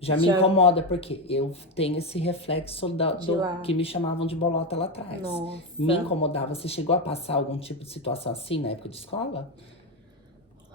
Já me incomoda, porque eu tenho esse reflexo De lá. que me chamavam de bolota lá atrás. Nossa. Me incomodava. Você chegou a passar algum tipo de situação assim na época de escola?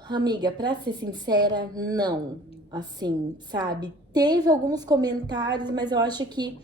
Amiga, pra ser sincera, não. Assim, sabe? Teve alguns comentários, mas eu acho que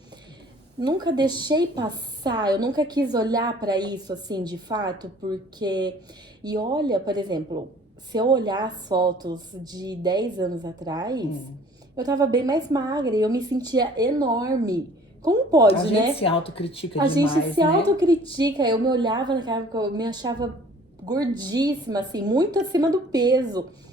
nunca deixei passar, eu nunca quis olhar pra isso, assim, de fato, porque. E olha, por exemplo, se eu olhar as fotos de 10 anos atrás, eu tava bem mais magra e eu me sentia enorme. Como pode, A né? gente se autocritica A demais, gente se né? autocritica. Eu me olhava naquela época, eu me achava gordíssima, assim, muito acima do peso.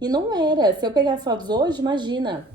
E não era. Se eu pegar as fotos hoje, imagina,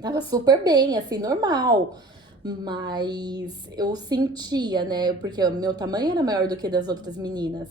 tava super bem, assim, normal. Mas eu sentia, né? Porque o meu tamanho era maior do que das outras meninas.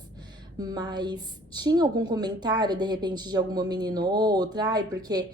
Mas tinha algum comentário, de repente, de alguma menina ou outra, ai, porque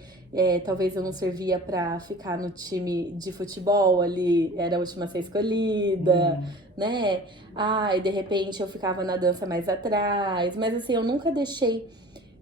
talvez eu não servia pra ficar no time de futebol ali, era a última a ser escolhida, né? Ai, de repente eu ficava na dança mais atrás. Mas assim, eu nunca deixei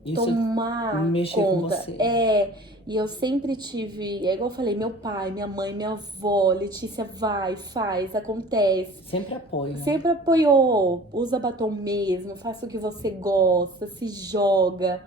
Isso tomar mexer com conta. você. E eu sempre tive, é igual eu falei, meu pai, minha mãe, minha avó, Letícia, vai, faz, acontece. Sempre apoio. Sempre apoiou, usa batom mesmo, faça o que você gosta, se joga.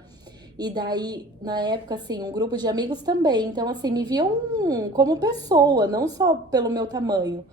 E daí, na época, assim, um grupo de amigos também. Então, assim, me viam como pessoa, não só pelo meu tamanho.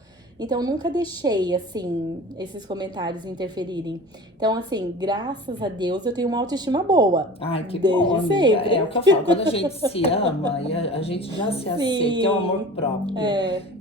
Então, nunca deixei, assim, esses comentários interferirem. Então, assim, graças a Deus, eu tenho uma autoestima boa. Ai, que Desde bom, amiga. sempre. É o que eu falo, quando a gente se ama e a gente já se aceita, que é o amor próprio.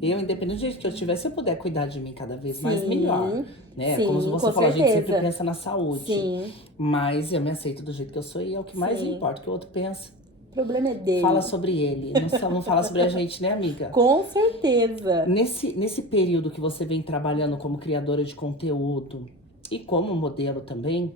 Eu, independente do jeito que eu estiver, se eu puder cuidar de mim cada vez mais, melhor. Né? Sim, Como você com falou, a gente sempre certeza. pensa na saúde. Sim. Mas eu me aceito do jeito que eu sou e é o que mais Sim. importa, o que o outro pensa. O problema é dele. Fala sobre ele, não fala sobre a gente, né, amiga? Com certeza. Nesse período que você vem trabalhando como criadora de conteúdo e como modelo também,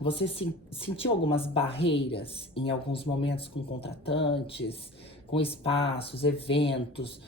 você sentiu algumas barreiras em alguns momentos com contratantes, com espaços, eventos,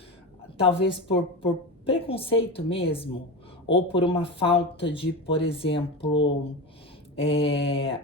talvez por preconceito mesmo, ou por uma falta de, por exemplo,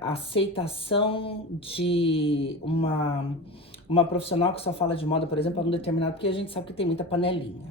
aceitação de uma profissional que só fala de moda, por exemplo, num determinado, porque a gente sabe que tem muita panelinha.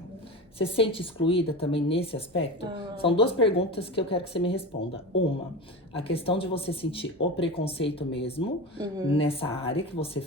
Você se sente excluída também nesse aspecto? São 2 perguntas que eu quero que você me responda. Uma, a questão de você sentir o preconceito mesmo nessa área que você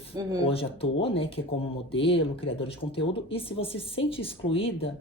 hoje atua, né? Que é como modelo, criadora de conteúdo. E se você se sente excluída,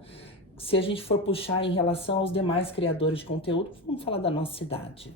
se a gente for puxar em relação aos demais criadores de conteúdo, vamos falar da nossa cidade.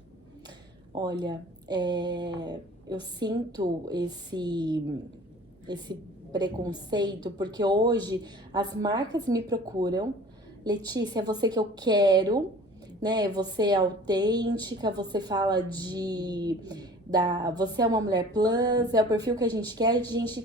Olha, eu sinto esse preconceito, porque hoje as marcas me procuram. Letícia, é você que eu quero, né? Você é autêntica, você fala você é uma mulher plus, é o perfil que a gente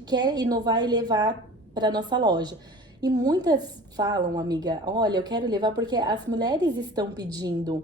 quer inovar e levar para nossa loja. E muitas falam, amiga, olha, eu quero levar porque as mulheres estão pedindo.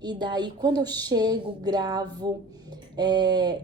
E daí, quando eu chego, gravo,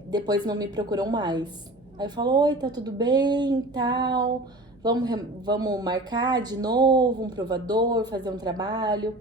depois não me procuram mais. Aí eu falo, oi, tá tudo bem e tal, vamos marcar de novo um provador, fazer um trabalho.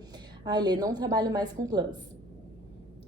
Ai, Lê, não trabalho mais com plus.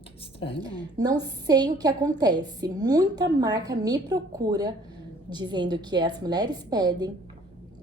Que estranho. Não sei o que acontece. Muita marca me procura, dizendo que as mulheres pedem,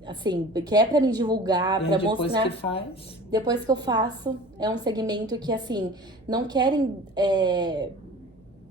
assim, que é pra me divulgar, pra mostrar. Depois que faz? Depois que eu faço, é um segmento que, assim, não querem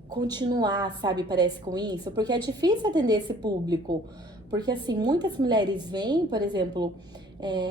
continuar, sabe, parece com isso, porque é difícil atender esse público. Porque, assim, muitas mulheres vêm, por exemplo,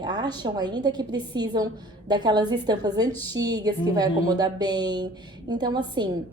acham ainda que precisam daquelas estampas antigas, que vai acomodar bem. Então, assim,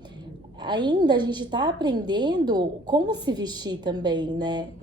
ainda a gente tá aprendendo como se vestir também, né?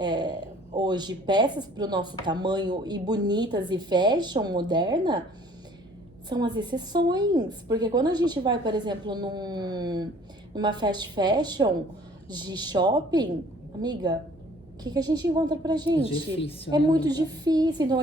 Hoje, peças pro nosso tamanho e bonitas e fashion moderna são as exceções. Porque quando a gente vai, por exemplo, numa fast fashion de shopping, amiga, o que a gente encontra pra gente? É difícil, é né, muito amiga? difícil. Então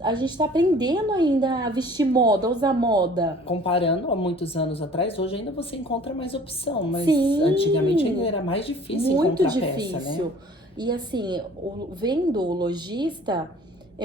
a gente tá aprendendo ainda a vestir moda, a usar moda. Comparando há muitos anos atrás, hoje ainda você encontra mais opção, mas Sim, antigamente ainda era mais difícil muito encontrar difícil. peça, né? E assim, vendo o lojista,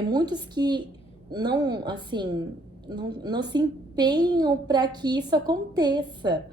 muitos que não, assim, não se empenham para que isso aconteça.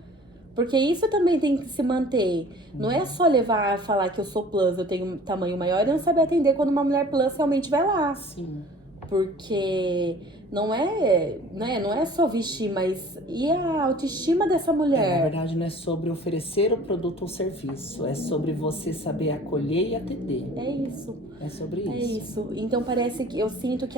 Porque isso também tem que se manter. Não é só levar, falar que eu sou plus, eu tenho um tamanho maior e não saber atender quando uma mulher plus realmente vai lá. Sim. Porque não é só vestir, mas e a autoestima dessa mulher? Na verdade, não é sobre oferecer o produto ou serviço, é sobre você saber acolher e atender. É isso. É sobre isso. É isso. Então parece que eu sinto que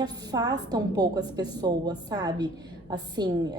afasta um pouco as pessoas, sabe? Assim,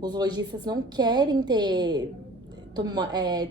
os lojistas não querem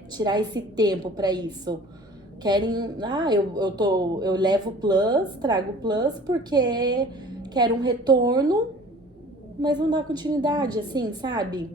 tirar esse tempo pra isso. Querem, eu levo plus, trago plus porque quero um retorno, mas não dá continuidade, assim, sabe?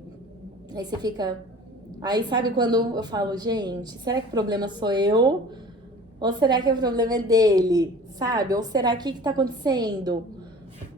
Aí você fica... Aí sabe quando eu falo, gente, será que o problema sou eu? Ou será que o problema é dele? Sabe? Ou será que tá acontecendo?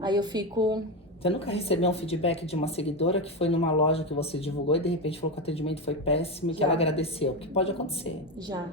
Aí eu fico... Você nunca recebeu um feedback de uma seguidora que foi numa loja que você divulgou e de repente falou que o atendimento foi péssimo e que ela agradeceu? Porque pode acontecer. Já,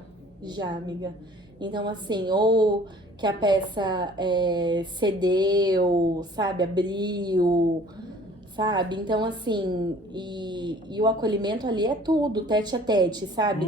amiga. Então, assim, ou que a peça cedeu, sabe? Abriu, sabe? Então, assim, e o acolhimento ali é tudo, tete a tete, sabe?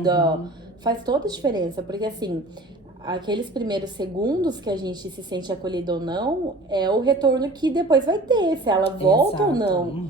Faz toda a diferença, porque assim, aqueles primeiros segundos que a gente se sente acolhido ou não, é o retorno que depois vai ter, se ela volta ou não.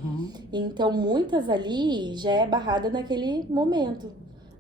Então, muitas ali já é barrada naquele momento.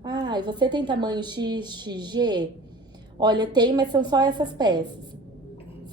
Ah, e você tem tamanho XXG? Olha, tem, mas são só essas peças.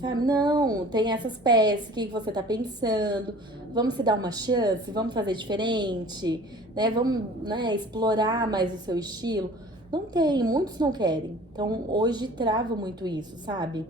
Sabe? Não, tem essas peças, o que você tá pensando? Vamos se dar uma chance? Vamos fazer diferente? Né? Vamos, né, explorar mais o seu estilo? Não tem, muitos não querem. Então, hoje trava muito isso, sabe?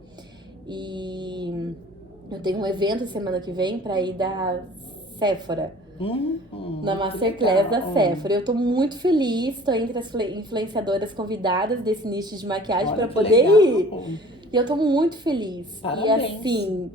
E eu tenho um evento semana que vem pra ir da Sephora. Na Masterclass da Sephora. Eu tô muito feliz, tô entre as influenciadoras convidadas desse nicho de maquiagem pra poder ir. E eu tô muito feliz. Parabéns. E assim,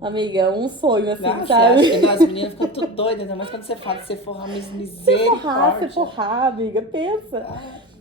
amiga, é um sonho, assim, Nossa, sabe? acho que as meninas ficam tudo doidas, ainda mais quando você fala de você forrar misericórdia. Se forrar, amiga, pensa.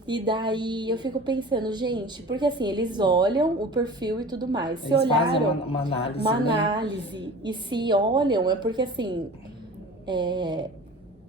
E daí eu fico pensando, gente, porque assim, eles olham o perfil e tudo mais. Se Eles fazem olharam uma análise, uma né? análise. E se olham, é porque assim,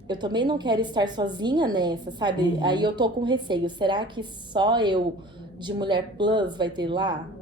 eu também não quero estar sozinha nessa, sabe? Aí eu tô com receio. Será que só eu, de mulher plus, vai ter lá?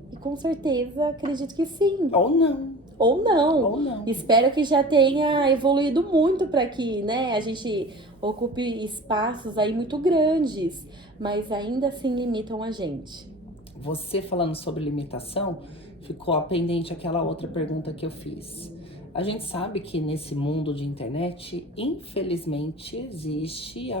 E com certeza, acredito que sim. Ou não. ou não. Ou não. Espero que já tenha evoluído muito para que, né, a gente ocupe espaços aí muito grandes, mas ainda assim limitam a gente. Você falando sobre limitação, ficou pendente aquela outra pergunta que eu fiz. A gente sabe que nesse mundo de internet, infelizmente, existe a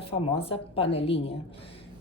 famosa panelinha.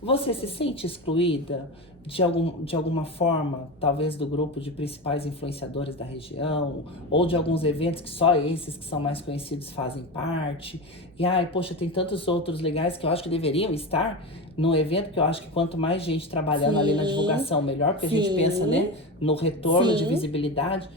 Você se sente excluída de alguma forma, talvez do grupo de principais influenciadores da região, ou de alguns eventos que só esses que são mais conhecidos fazem parte? E ai, poxa, tem tantos outros legais que eu acho que deveriam estar no evento, porque eu acho que quanto mais gente trabalhando ali na divulgação, melhor, porque a gente pensa, né, no retorno de visibilidade.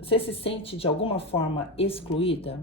Você se sente de alguma forma excluída?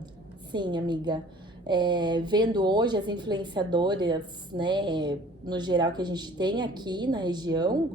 Sim, amiga. Vendo hoje as influenciadoras, né, no geral que a gente tem aqui na região,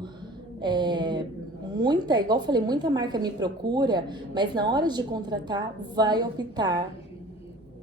igual eu falei, muita marca me procura, mas na hora de contratar vai optar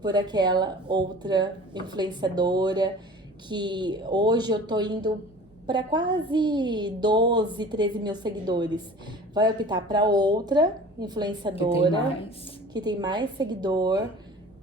por aquela outra influenciadora que hoje eu tô indo para quase 12, 13 mil seguidores. Vai optar para outra influenciadora que tem mais seguidor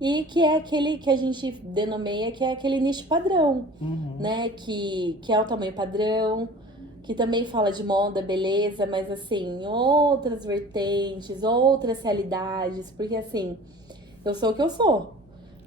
e que é aquele que a gente denomina que é aquele nicho padrão, né? Que é o tamanho padrão, que também fala de moda, beleza, mas assim, outras vertentes, outras realidades, porque assim, eu sou o que eu sou,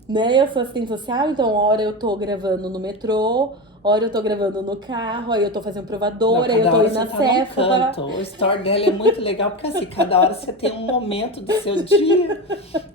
né? Eu sou assistente social, então hora eu tô gravando no metrô, hora eu tô gravando no carro, aí eu tô fazendo provadora, aí eu tô indo na Sephora. O story dela é muito legal, porque assim, cada hora você tem um momento do seu dia.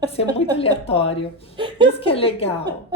Isso é muito aleatório. Isso que é legal.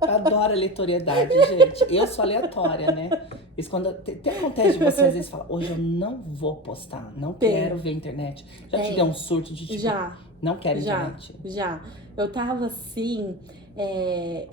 Eu adoro aleatoriedade, gente. Eu sou aleatória, né? Isso quando até acontece de você às vezes falar, hoje eu não vou postar, não quero ver internet. Já te deu um surto de tipo, não quero internet? Já. Eu tava assim,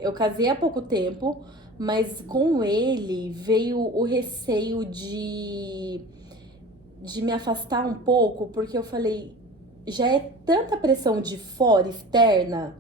eu casei há pouco tempo, mas com ele veio o receio de me afastar um pouco, porque eu falei, já é tanta pressão de fora, externa,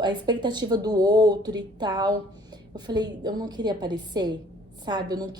a expectativa do outro e tal. Eu falei, eu não queria aparecer, sabe? Eu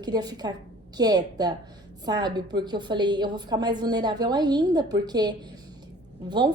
queria ficar quieta, sabe? Porque eu falei, eu vou ficar mais vulnerável ainda, porque vão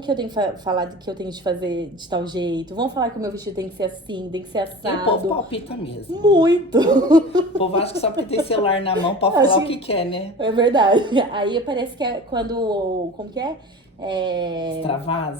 que eu tenho que falar que eu tenho que fazer de tal jeito, vão falar que o meu vestido tem que ser assim, tem que ser assado. E o povo palpita mesmo. Muito! O povo acha que só porque tem celular na mão pode falar o que quer, né? É verdade. Aí parece que é quando, como que é?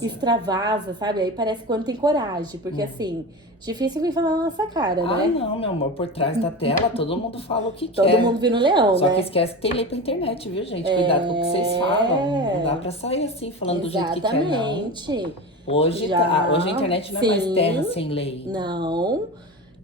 Extravasa, sabe? Aí parece quando tem coragem, porque assim, difícil vir falar na nossa cara, né? Ah, não, meu amor, por trás da tela todo mundo fala o que quer. Todo mundo vira um leão, Só né? que esquece que tem lei pra internet, viu, gente? Cuidado com o que vocês falam. Não dá pra sair assim, falando do jeito que quer, não. Exatamente. Hoje a internet não é mais terra sem lei. Não.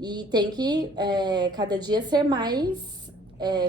E tem que cada dia ser mais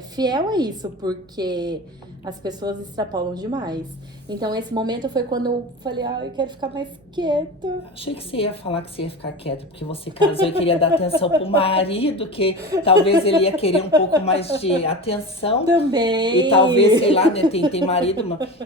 fiel a isso, porque as pessoas extrapolam demais. Então, esse momento foi quando eu falei, eu quero ficar mais quieta. Achei que você ia falar que você ia ficar quieta, porque você casou e queria dar atenção pro marido, que talvez ele ia querer um pouco mais de atenção. Também. E talvez, sei lá, né, tem marido,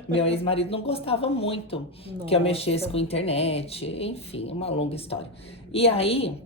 meu ex-marido não gostava muito que eu mexesse com internet, enfim, uma longa história. E aí,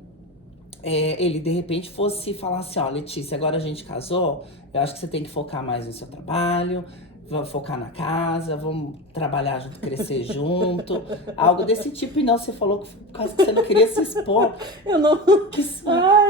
ele de repente fosse falar assim, ó, Letícia, agora a gente casou, eu acho que você tem que focar mais no seu trabalho, vamos focar na casa, vamos trabalhar junto, crescer junto, algo desse tipo. E não, você falou que por causa que você não queria se expor. Eu não...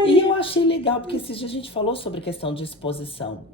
E eu achei legal, porque esses dias a gente falou sobre questão de exposição,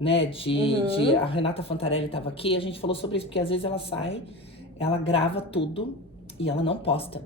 né, a Renata Fantarelli estava aqui, e a gente falou sobre isso, porque às vezes ela sai, ela grava tudo e ela não posta.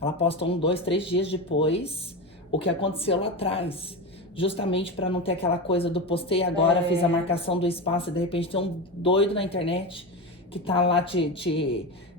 Ela posta 1, 2, 3 dias depois o que aconteceu lá atrás. Justamente para não ter aquela coisa do postei agora, fiz a marcação do espaço, e de repente tem um doido na internet que tá lá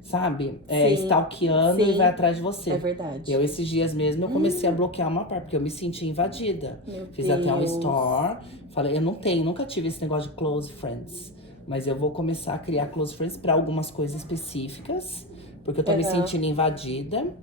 sabe, stalkeando e vai atrás de você. É verdade. Eu, esses dias mesmo, eu comecei a bloquear uma parte, porque eu me senti invadida. Fiz até um store, falei, eu nunca tive esse negócio de close friends, mas eu vou começar a criar close friends para algumas coisas específicas, porque eu tô me sentindo invadida.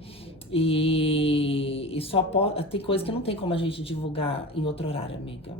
E tem coisa que não tem como a gente divulgar em outro horário, amiga.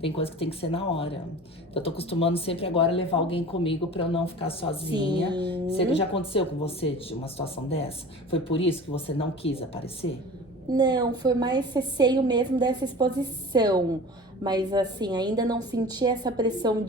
Tem coisa que tem que ser na hora. Eu tô acostumando sempre agora a levar alguém comigo pra eu não ficar sozinha. Você já aconteceu com você de uma situação dessa? Foi por isso que você não quis aparecer? Não, foi mais receio mesmo dessa exposição. Mas assim, ainda não senti essa pressão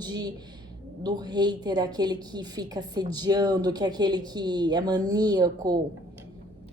do hater, aquele que fica assediando, que é aquele que é maníaco.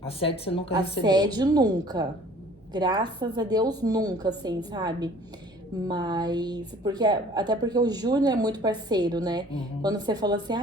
Assédio você nunca recebeu? Assédio nunca. Graças a Deus nunca, assim, sabe? Mas, até porque o Júnior é muito parceiro, né? Quando você falou assim,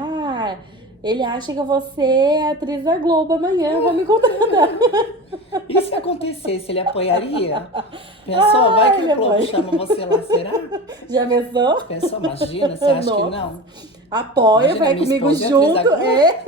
ele acha que eu vou ser atriz da Globo amanhã, eu vou me contratar. E se acontecesse, ele apoiaria? Pensou, vai que ele o Globo chama você lá, será? Já pensou? Pensou, imagina, você acha que Nossa. não? Apoia, Imagina, vai minha comigo esposa é atriz da junto. Globo.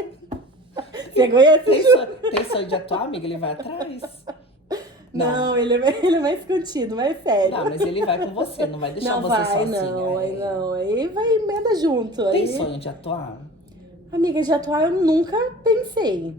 Você conhece? Tem sonho de atuar, amiga? Ele vai atrás? Não, ele é mais contido, mais sério. Não, mas ele vai com você, não vai deixar Não você vai, sozinha. não, aí é. não. Aí vai emenda junto. Tem aí... sonho de atuar? Amiga, de atuar eu nunca pensei.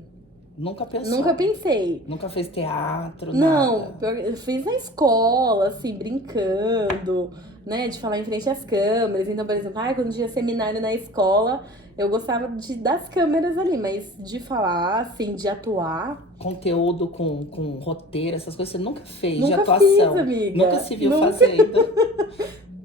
Nunca pensou? Nunca pensei. Nunca fez teatro, Não, nada? eu fiz na escola, assim, brincando, né? De falar em frente às câmeras. Então, por exemplo, quando tinha seminário na escola, eu gostava das câmeras ali, mas de falar, assim, de atuar. Conteúdo com roteiro, essas coisas, você nunca fez de Nunca atuação? fiz, amiga. Nunca se viu Nunca. fazendo?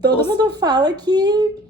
Todo mundo fala que...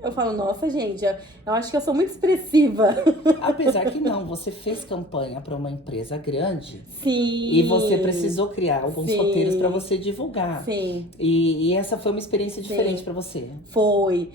Eu falo, nossa, gente, eu acho que eu sou muito expressiva. Apesar que não, você fez campanha para uma empresa grande. Sim. E você precisou criar alguns Sim. roteiros para você divulgar. Sim. E essa foi uma experiência diferente para você. Foi.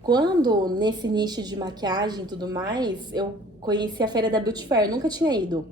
Quando, nesse nicho de maquiagem e tudo mais, eu conheci a Feira da Beauty Fair, nunca tinha ido.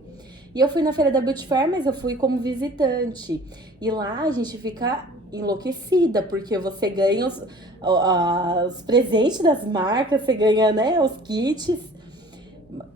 E eu fui na Feira da Beauty Fair, mas eu fui como visitante. E lá a gente fica enlouquecida, porque você ganha os presentes das marcas, você ganha, né, os kits.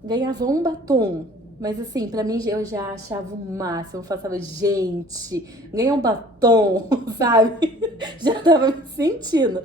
Ganhava um batom. Mas assim, pra mim, eu já achava o máximo. Eu falava, gente, ganhei um batom, sabe? Já tava me sentindo.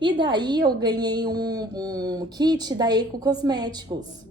E daí eu ganhei um kit da Eco Cosméticos.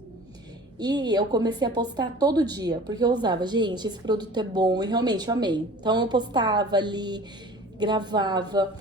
E eu comecei a postar todo dia, porque eu usava, gente, esse produto é bom, e realmente eu amei. Então eu postava ali, gravava,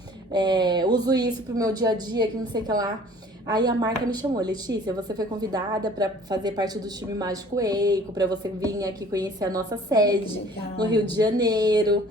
uso isso pro meu dia a dia, que não sei o que lá. Aí a marca me chamou, Letícia, você foi convidada para fazer parte do time Mágico Eico, para você vir aqui conhecer a nossa sede no Rio de Janeiro.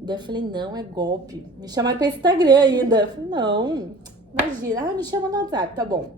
Daí eu falei, não, é golpe. Me chamaram pra Instagram ainda. Eu falei, não, imagina, me chama no WhatsApp, tá bom.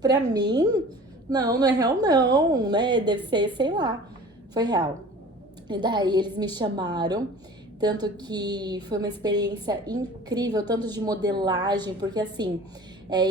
Pra mim, não é real não, né? Deve ser, sei lá. Foi real. E daí eles me chamaram, tanto que foi uma experiência incrível, tanto de modelagem, porque assim...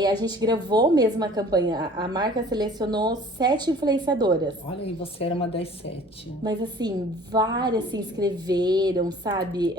a gente gravou mesmo a campanha. A marca selecionou 7 influenciadoras. Olha, e você era uma das 7. Mas assim, várias se inscreveram, sabe?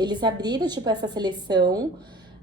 Eles abriram, tipo, essa seleção.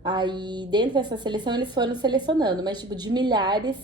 Aí, dentro dessa seleção, eles foram selecionando. Mas, tipo, de milhares,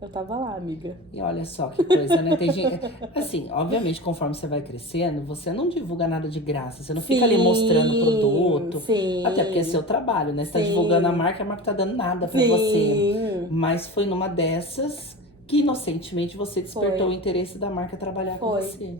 eu tava lá, amiga. E olha só que coisa, né? Tem gente... Assim, obviamente, conforme você vai crescendo, você não divulga nada de graça. Você não fica ali mostrando o produto. Sim. Até porque é seu trabalho, né? Você tá divulgando a marca tá dando nada pra Sim. você. Mas foi numa dessas que, inocentemente, você despertou Foi. o interesse da marca trabalhar com Foi. você.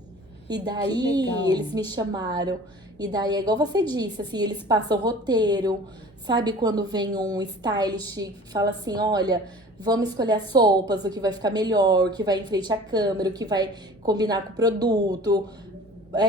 E Que daí, legal. eles me chamaram. E daí, é igual você disse, assim, eles passam roteiro. Sabe quando vem um stylist e fala assim, olha... Vamos escolher as roupas, o que vai ficar melhor, o que vai em frente à câmera, o que vai combinar com o produto.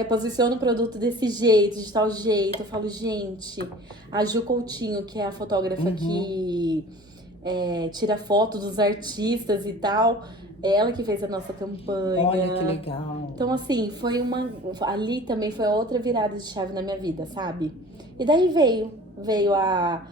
Posiciona o produto desse jeito, de tal jeito. Eu falo, gente, a Ju Coutinho, que é a fotógrafa que tira foto dos artistas e tal, é ela que fez a nossa campanha. Olha que legal. Então, assim, ali também foi outra virada de chave na minha vida, sabe? E daí veio a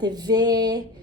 TV...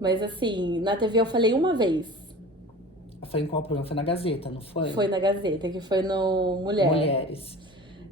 Mas assim, na TV eu falei uma vez. Foi em qual programa? Foi na Gazeta, não foi? Foi na Gazeta, que foi no Mulheres.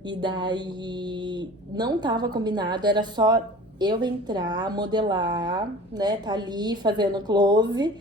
E daí não tava combinado, era só eu entrar, modelar, né? Tá ali fazendo close.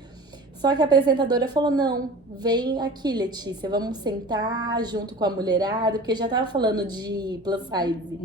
Só que a apresentadora falou, não, vem aqui, Letícia, vamos sentar junto com a mulherada, porque já tava falando de plus size.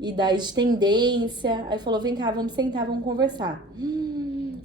E daí de tendência. Aí falou, vem cá, vamos sentar, vamos conversar.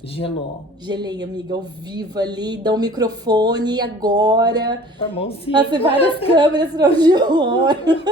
Gelou. Gelei, amiga, ao vivo ali, dá um microfone agora. Famosinho. Passei várias câmeras pra onde eu olho.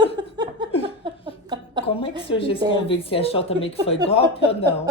Como é que surgiu esse Então. convite? Você achou também que foi golpe ou não?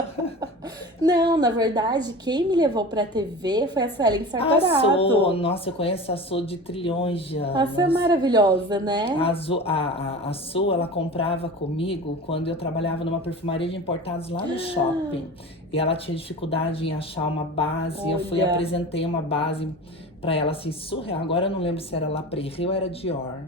Não, na verdade, quem me levou pra TV foi a Suelen A Su, Sartorato. nossa, eu conheço a Su de trilhões de A Su é anos. maravilhosa, né? A Su, ela comprava comigo quando eu trabalhava numa perfumaria de importados lá no shopping. E ela tinha dificuldade em achar uma base. Eu fui e Olha. apresentei uma base pra ela, assim, surreal. Agora eu não lembro se era La Prairie ou era Dior.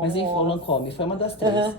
Mas enfim, Nossa. Lancôme, foi uma das três. Aham.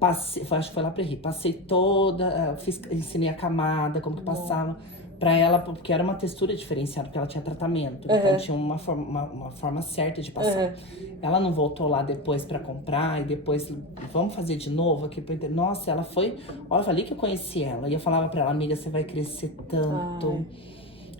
Passei, acho que foi La Prairie. Passei toda, ensinei a camada, como que passava. Pra ela, porque era uma textura diferenciada, porque ela tinha tratamento. Então tinha uma forma certa de passar. Ela não voltou lá depois pra comprar e depois, vamos fazer de novo aqui pra entender. Nossa, ela foi. Olha, eu falei que eu conheci ela. E eu falava pra ela, amiga, você vai crescer tanto.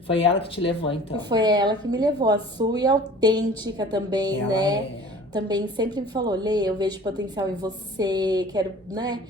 Foi ela que te levou, então. E foi ela que me levou. A Su e autêntica também, Ela né? é. Também sempre me falou, Lê, eu vejo potencial em você, quero, né?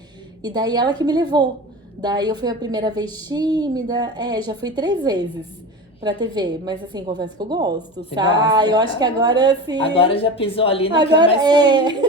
E daí ela que me levou. Daí eu fui a primeira vez tímida, já fui 3 vezes pra TV, mas assim, confesso que eu gosto, Você sabe? gosta? Eu acho que agora assim. Agora já pisou ali, não quer Agora mais sair.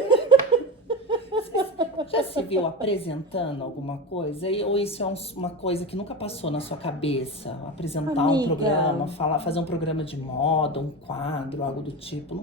Já se viu apresentando alguma coisa? Ou isso é uma coisa que nunca passou na sua cabeça? Apresentar um Amiga. programa, fazer um programa de moda, um quadro, algo do tipo?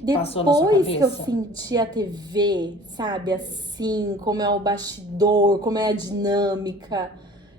Nunca passou na sua Depois que eu cabeça? senti a TV, sabe, assim, como é o bastidor, como é a dinâmica,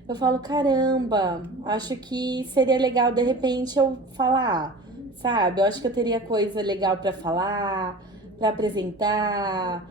eu falo, caramba, acho que seria legal de repente eu falar, sabe? Eu acho que eu teria coisa legal pra falar, pra apresentar.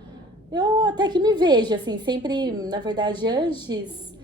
Eu até que me vejo, assim, sempre, na verdade, antes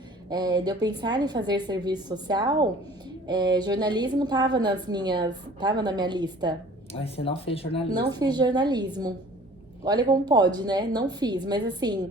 de eu pensar em fazer serviço social, jornalismo tava tava na minha lista. Mas você não fez jornalismo. Não fiz jornalismo. Olha como pode, né? Não fiz, mas assim,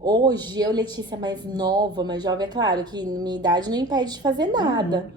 hoje eu, Letícia, mais nova, mais jovem, é claro que minha idade não impede de fazer nada.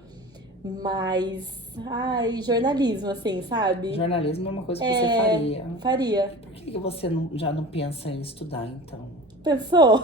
Mas, ai, jornalismo, assim, sabe? Jornalismo é uma coisa que você faria. Faria. Por que você já não pensa em estudar, então? Pensou?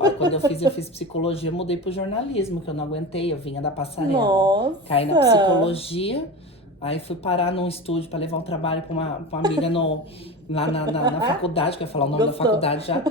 Olha, quando eu fiz psicologia, eu mudei pro jornalismo, que eu não aguentei, eu vinha da passarela. Nossa! Caí na psicologia, aí fui parar num estúdio pra levar um trabalho pra uma amiga lá na faculdade, que eu ia falar o nome Gostou. da faculdade já.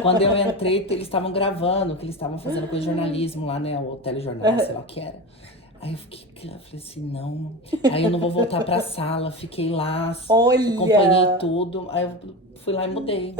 Quando eu entrei, eles estavam gravando, que eles estavam fazendo coisa de jornalismo lá, né? O telejornal, sei lá o que era. Aí eu falei assim, não. Aí eu não vou voltar pra sala, fiquei lá, Olha! acompanhei tudo. Aí eu fui lá e mudei.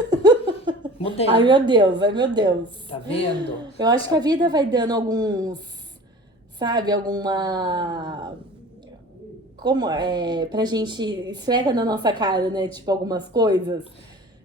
Mudei. Ai, meu Deus, ai, meu Deus. Tá vendo? Eu acho que a vida vai dando sabe, como pra gente, esfrega na nossa cara, né, tipo, algumas coisas.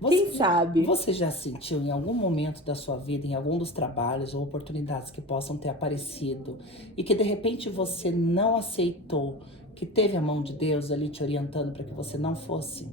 Quem sabe? Você já sentiu em algum momento da sua vida, em algum dos trabalhos ou oportunidades que possam ter aparecido e que de repente você não aceitou, que teve a mão de Deus ali te orientando para que você não fosse?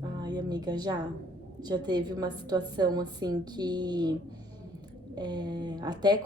Ai, amiga, já teve uma situação assim que até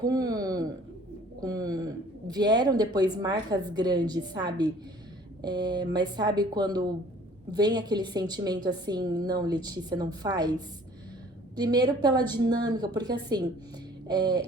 vieram depois marcas grandes, sabe? Mas sabe quando vem aquele sentimento assim, não, Letícia, não faz? Primeiro pela dinâmica, porque assim,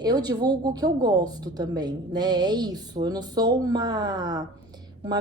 eu divulgo o que eu gosto também, né? É isso, eu não sou uma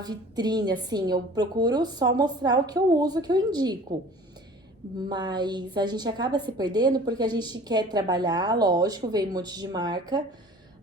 vitrine, assim, eu procuro só mostrar o que eu uso, o que eu indico. Mas a gente acaba se perdendo porque a gente quer trabalhar, lógico, vem um monte de marca,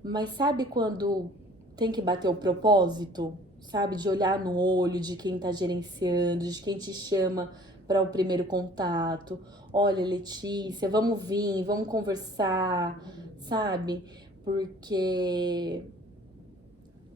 mas sabe quando tem que bater o propósito? Sabe, de olhar no olho de quem tá gerenciando, de quem te chama para o primeiro contato. Olha, Letícia, vamos vir, vamos conversar, sabe? Porque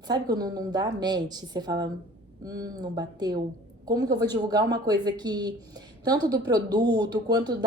sabe quando não dá match, você fala, não bateu. Como que eu vou divulgar uma coisa que tanto do produto quanto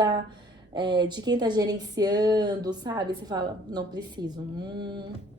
de quem tá gerenciando, sabe? Você fala, não preciso.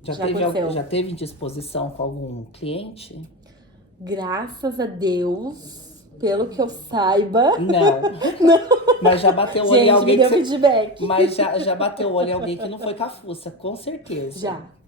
Já teve indisposição com algum cliente? Graças a Deus, pelo que eu saiba. Não. Mas já bateu o olho em alguém me deu feedback. Mas já bateu o olho em alguém que não foi cafuça, com certeza.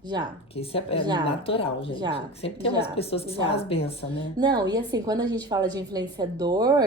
Já. Que isso é Já. natural, gente. Já. Sempre tem umas pessoas que são as bênçãos, né? Não, e assim, quando a gente fala de influenciador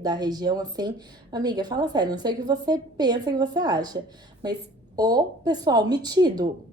da região, assim, amiga, fala sério, não sei o que você pensa, o que você acha, mas o pessoal metido.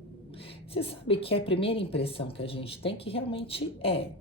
Você sabe que é a primeira impressão que a gente tem que realmente é.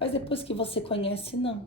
Mas depois que você conhece, não.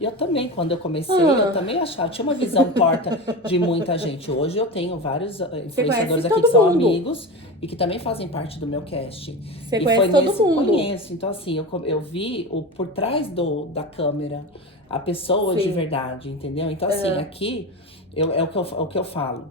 Eu também, quando eu comecei, eu também achava, tinha uma visão torta de muita gente. Hoje eu tenho vários influenciadores aqui que são amigos e que também fazem parte do meu cast. Você conhece todo mundo? Conheço. Então, assim, eu vi o por trás da câmera, a pessoa de verdade, entendeu? Então, assim, aqui é o que eu falo.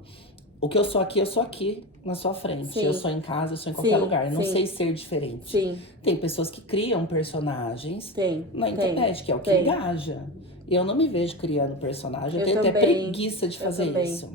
O que eu sou aqui na sua frente. Sim. Eu sou em casa, eu sou em qualquer lugar. Não sei ser diferente. Sim. Tem pessoas que criam personagens na internet, que é o que Tem. engaja. Eu não me vejo criando personagem. Eu tenho também, até preguiça de fazer isso.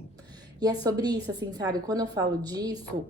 E é sobre isso, assim, sabe? Quando eu falo disso,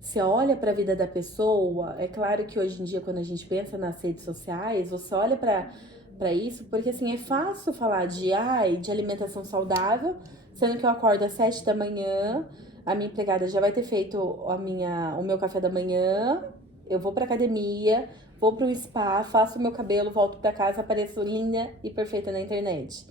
você olha pra vida da pessoa. É claro que hoje em dia, quando a gente pensa nas redes sociais, você olha pra isso, porque assim, é fácil falar de alimentação saudável, sendo que eu acordo às 7 da manhã, a minha empregada já vai ter feito o meu café da manhã, eu vou pra academia, vou pro spa, faço o meu cabelo, volto pra casa, apareço linda e perfeita na internet,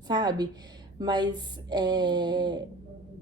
sabe? Mas é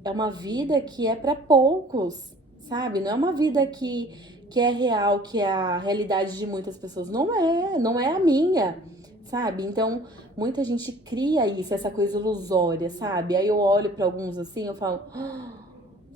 uma vida que é pra poucos, sabe? Não é uma vida que é real, que é a realidade de muitas pessoas. Não é a minha, sabe? Então, muita gente cria isso, essa coisa ilusória, sabe? Aí eu olho pra alguns assim, eu falo,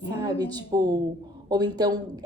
sabe? Tipo, ou então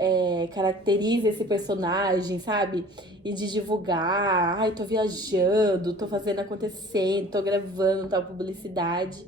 caracteriza esse personagem, sabe? E de divulgar, tô viajando, tô fazendo acontecendo, tô gravando tal publicidade.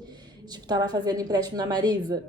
Tipo, tá lá fazendo empréstimo na Marisa.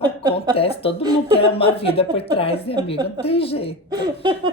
Acontece, todo mundo tem uma vida por trás, né, amiga? Não tem jeito.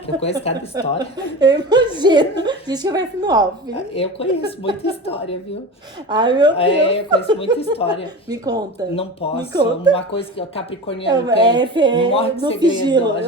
Eu conheço cada história. Eu imagino. A gente conversa no off. Eu conheço muita história, viu? Ai, meu Deus. Eu conheço muita história. Me conta. Não posso. Me conta. Uma coisa que o capricorniano morre com segredo. Sigilo, a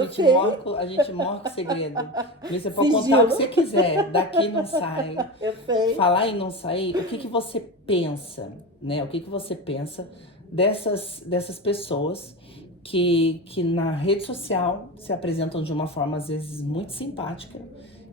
gente morre com segredo. Você pode contar o que você quiser. Daqui não sai. Eu sei. Falar em não sair, o que você pensa, né? O que você pensa dessas pessoas que na rede social se apresentam de uma forma, às vezes, muito simpática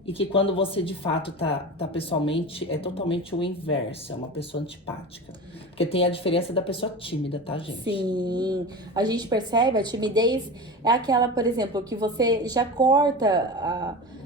e que quando você, de fato, tá pessoalmente, é totalmente o inverso, é uma pessoa antipática. Porque tem a diferença da pessoa tímida, tá, gente? Sim, a gente percebe, a timidez é aquela, por exemplo, que você já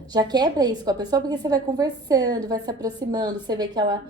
já quebra isso com a pessoa, porque você vai conversando, vai se aproximando, você vê que ela...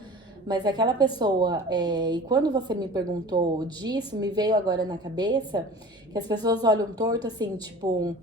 Mas aquela pessoa, e quando você me perguntou disso, me veio agora na cabeça que as pessoas olham torto assim, tipo,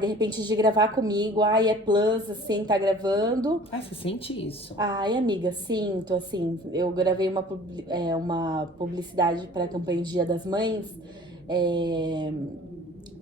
de repente de gravar comigo, é plus, assim, tá gravando. Você sente isso? Amiga, sinto, assim, eu gravei uma publicidade para a campanha Dia das Mães,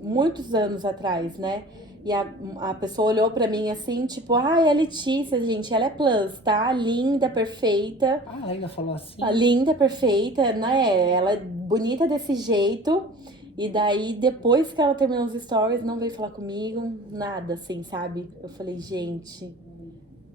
muitos anos atrás, né? E a pessoa olhou pra mim assim, tipo, a Letícia, gente, ela é plus, tá? Linda, perfeita. Ela ainda falou assim? Linda, perfeita, né? Ela é bonita desse jeito. E daí, depois que ela terminou os stories, não veio falar comigo, nada, assim, sabe? Eu falei, gente,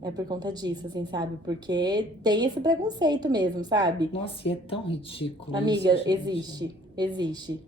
é por conta disso, assim, sabe? Porque tem esse preconceito mesmo, sabe? Nossa, e é tão ridículo. Amiga, isso, existe.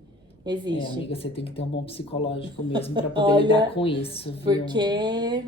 Amiga, você tem que ter um bom psicológico mesmo pra poder lidar com isso, viu? Porque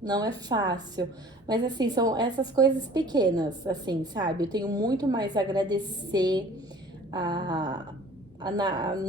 não é fácil. Mas, assim, são essas coisas pequenas, assim, sabe? Eu tenho muito mais a agradecer a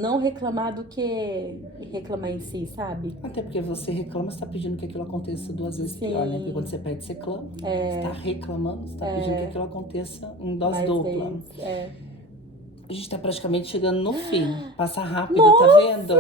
não reclamar do que reclamar em si, sabe? Até porque você reclama, você tá pedindo que aquilo aconteça 2 vezes pior, né? Porque quando você pede, você clama. Você tá reclamando, você tá pedindo que aquilo aconteça em dose dupla. A gente tá praticamente chegando no fim. Passa rápido, tá vendo?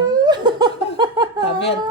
Tá vendo?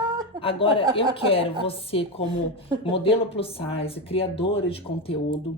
Agora, eu quero você como modelo plus size, criadora de conteúdo.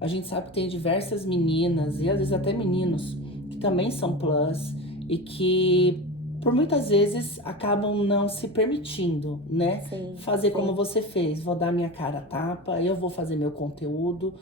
A gente sabe que tem diversas meninas e às vezes até meninos que também são plus e que por muitas vezes acabam não se permitindo, né? Fazer como você fez. Vou dar minha cara a tapa, eu vou fazer meu conteúdo.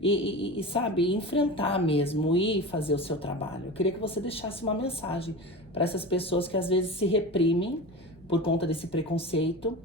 E sabe, enfrentar mesmo e fazer o seu trabalho. Eu queria que você deixasse uma mensagem para essas pessoas que às vezes se reprimem por conta desse preconceito.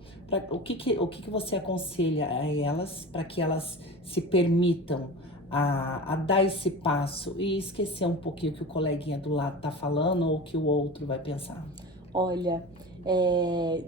O que você aconselha a elas para que elas se permitam a dar esse passo e esquecer um pouquinho o que o coleguinha do lado tá falando ou o que o outro vai pensar? Olha,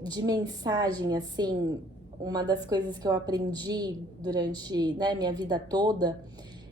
de mensagem, assim... Uma das coisas que eu aprendi durante minha vida toda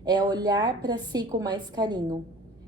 é olhar para si com mais carinho.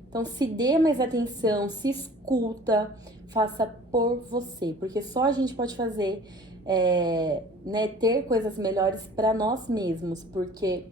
Então, se dê mais atenção, se escuta, faça por você, porque só a gente pode fazer né, ter coisas melhores para nós mesmos, porque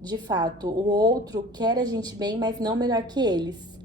de fato o outro quer a gente bem, mas não melhor que eles.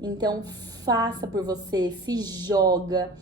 Então faça por você, se joga,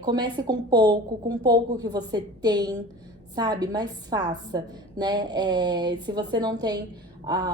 comece com pouco que você tem, sabe? Mas faça, né? Se você não tem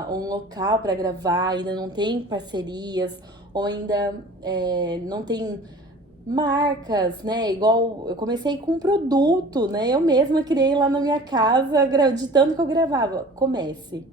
um local para gravar, ainda não tem parcerias, ou ainda não tem marcas, né? Igual eu comecei com um produto, né? Eu mesma criei lá na minha casa, de tanto que eu gravava. Comece,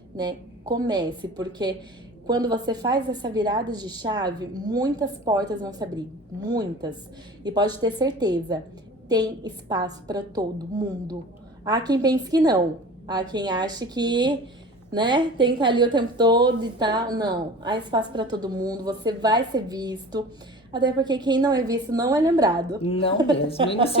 né? Comece, porque quando você faz essa virada de chave, muitas portas vão se abrir, muitas. E pode ter certeza, tem espaço para todo mundo. Há quem pense que não, há quem ache que, né, tem que estar ali o tempo todo e tal. Não, há espaço para todo mundo, você vai ser visto. Até porque quem não é visto não é lembrado. Não mesmo. E não se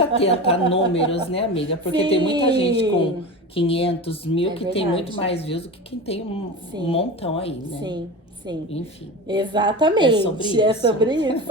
atenta a números, né, amiga? Porque tem muita gente com 500 mil que tem muito mais views do que quem tem um montão aí, né? Sim. Enfim. Exatamente. É sobre isso.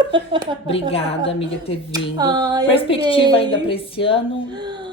Obrigada, amiga, ter vindo. Ai, perspectiva amei. ainda pra esse ano?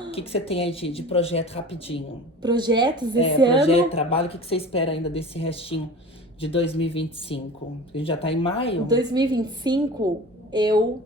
O que você tem aí de projeto rapidinho? Projetos esse ano? Projeto, trabalho. O que você espera ainda desse restinho de 2025? A gente já tá em maio. 2025, eu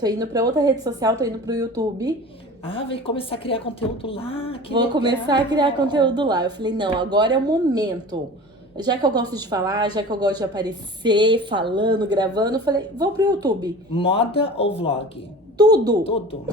tô indo pra outra rede social, tô indo pro YouTube. Vai começar a criar conteúdo lá. Que Vou legal. começar a criar conteúdo lá. Eu falei, não, agora é o momento. Já que eu gosto de falar, já que eu gosto de aparecer, falando, gravando, eu falei, vou pro YouTube. Moda ou vlog? Tudo. Tudo.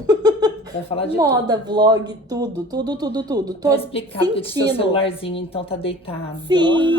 Vai falar de Moda, tudo. vlog, tudo. Tô Vai explicar porque que seu sentindo. celularzinho então tá deitado. Sim.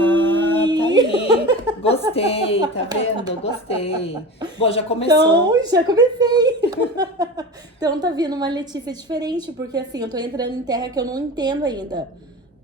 Tá aí. Gostei, tá vendo? Gostei. Bom, já começou. Então, já comecei. Então tá vindo uma Letícia diferente, porque assim, eu tô entrando em terra que eu não entendo ainda.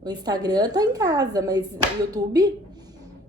O Instagram tá em casa, mas o YouTube,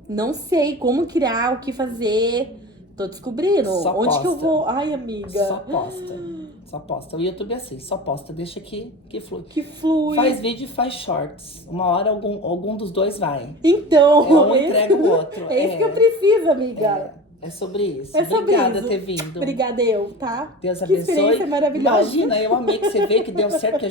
não sei como criar, o que fazer. Tô descobrindo. Só Onde posta. que eu vou? Ai, amiga. Só posta. O YouTube é assim, só posta, deixa que flui. Que flui. Faz vídeo e faz shorts. Uma hora algum dos dois vai. Então, Um entrega o outro. É isso que eu preciso, amiga. É sobre isso. É sobre Obrigada isso. por ter vindo. Obrigada eu, tá? Deus Que abençoe. experiência maravilhosa. Imagina, eu amei que você vê que deu certo, que a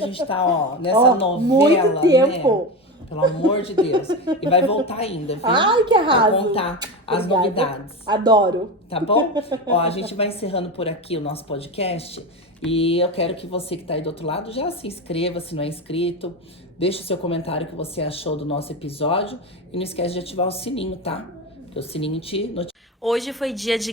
gente tá, nessa novela, muito tempo. né? Pelo amor de Deus. E vai voltar ainda, viu? Ai, que arraso. Pra contar as Obrigada. novidades. Adoro. Tá bom? A gente vai encerrando por aqui o nosso podcast. E eu quero que você que tá aí do outro lado já se inscreva, se não é inscrito. Deixa o seu comentário que você achou do nosso episódio. E não esquece de ativar o sininho, tá? Porque o sininho te notifica. Hoje foi dia de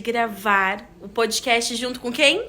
gravar o podcast junto com quem?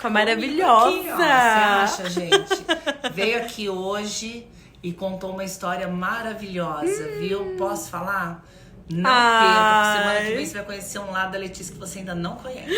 Com a maravilhosa. Aqui, ó, você acha, gente? Veio aqui hoje e contou uma história maravilhosa, viu? Posso falar? Não perca, porque semana que vem você vai conhecer um lado da Letícia que você ainda não conhece.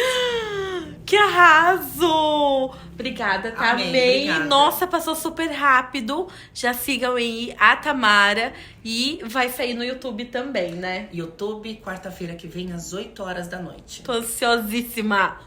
Que arraso! Obrigada, tá? Amei, Amei. obrigada. Nossa, passou super rápido. Já sigam aí a Tamara. E vai sair no YouTube também, né? YouTube, quarta-feira que vem, às 8 horas da noite. Tô ansiosíssima.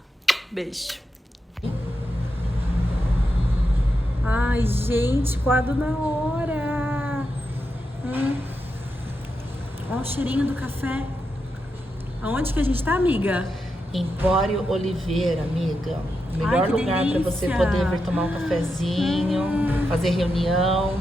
Beijo. Ai, gente, quadro na hora. Ó o cheirinho do café. Aonde que a gente tá, amiga? Empório Oliveira, amiga. Melhor que lugar pra você delícia. poder vir tomar um cafezinho, fazer reunião.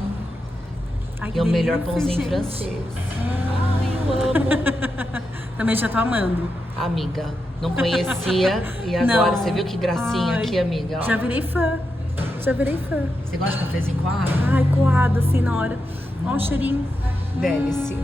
Ai, E que o melhor delícia, pãozinho gente. francês. Ai, eu amo. Também já tô amando. Amiga, não conhecia e agora Não. você viu que gracinha Ai, aqui, amiga. Ó. Já virei fã. Já virei fã. Você gosta de cafezinho com água? Ai, coado assim na hora. Ó o cheirinho. Delice.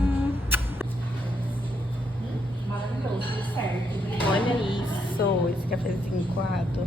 Maravilhoso, tudo certo. Olha isso, esse cafezinho coado.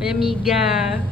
Oi, amiga.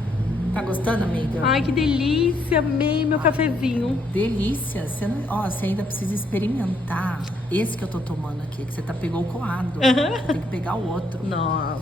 Tá gostando, amiga? Ai, que delícia. Amei meu cafezinho. Delícia. Você ainda precisa experimentar esse que eu tô tomando aqui, que você pegou o coado. Você tem que pegar o outro. Nossa.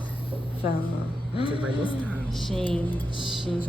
Você vai gostar. Gente.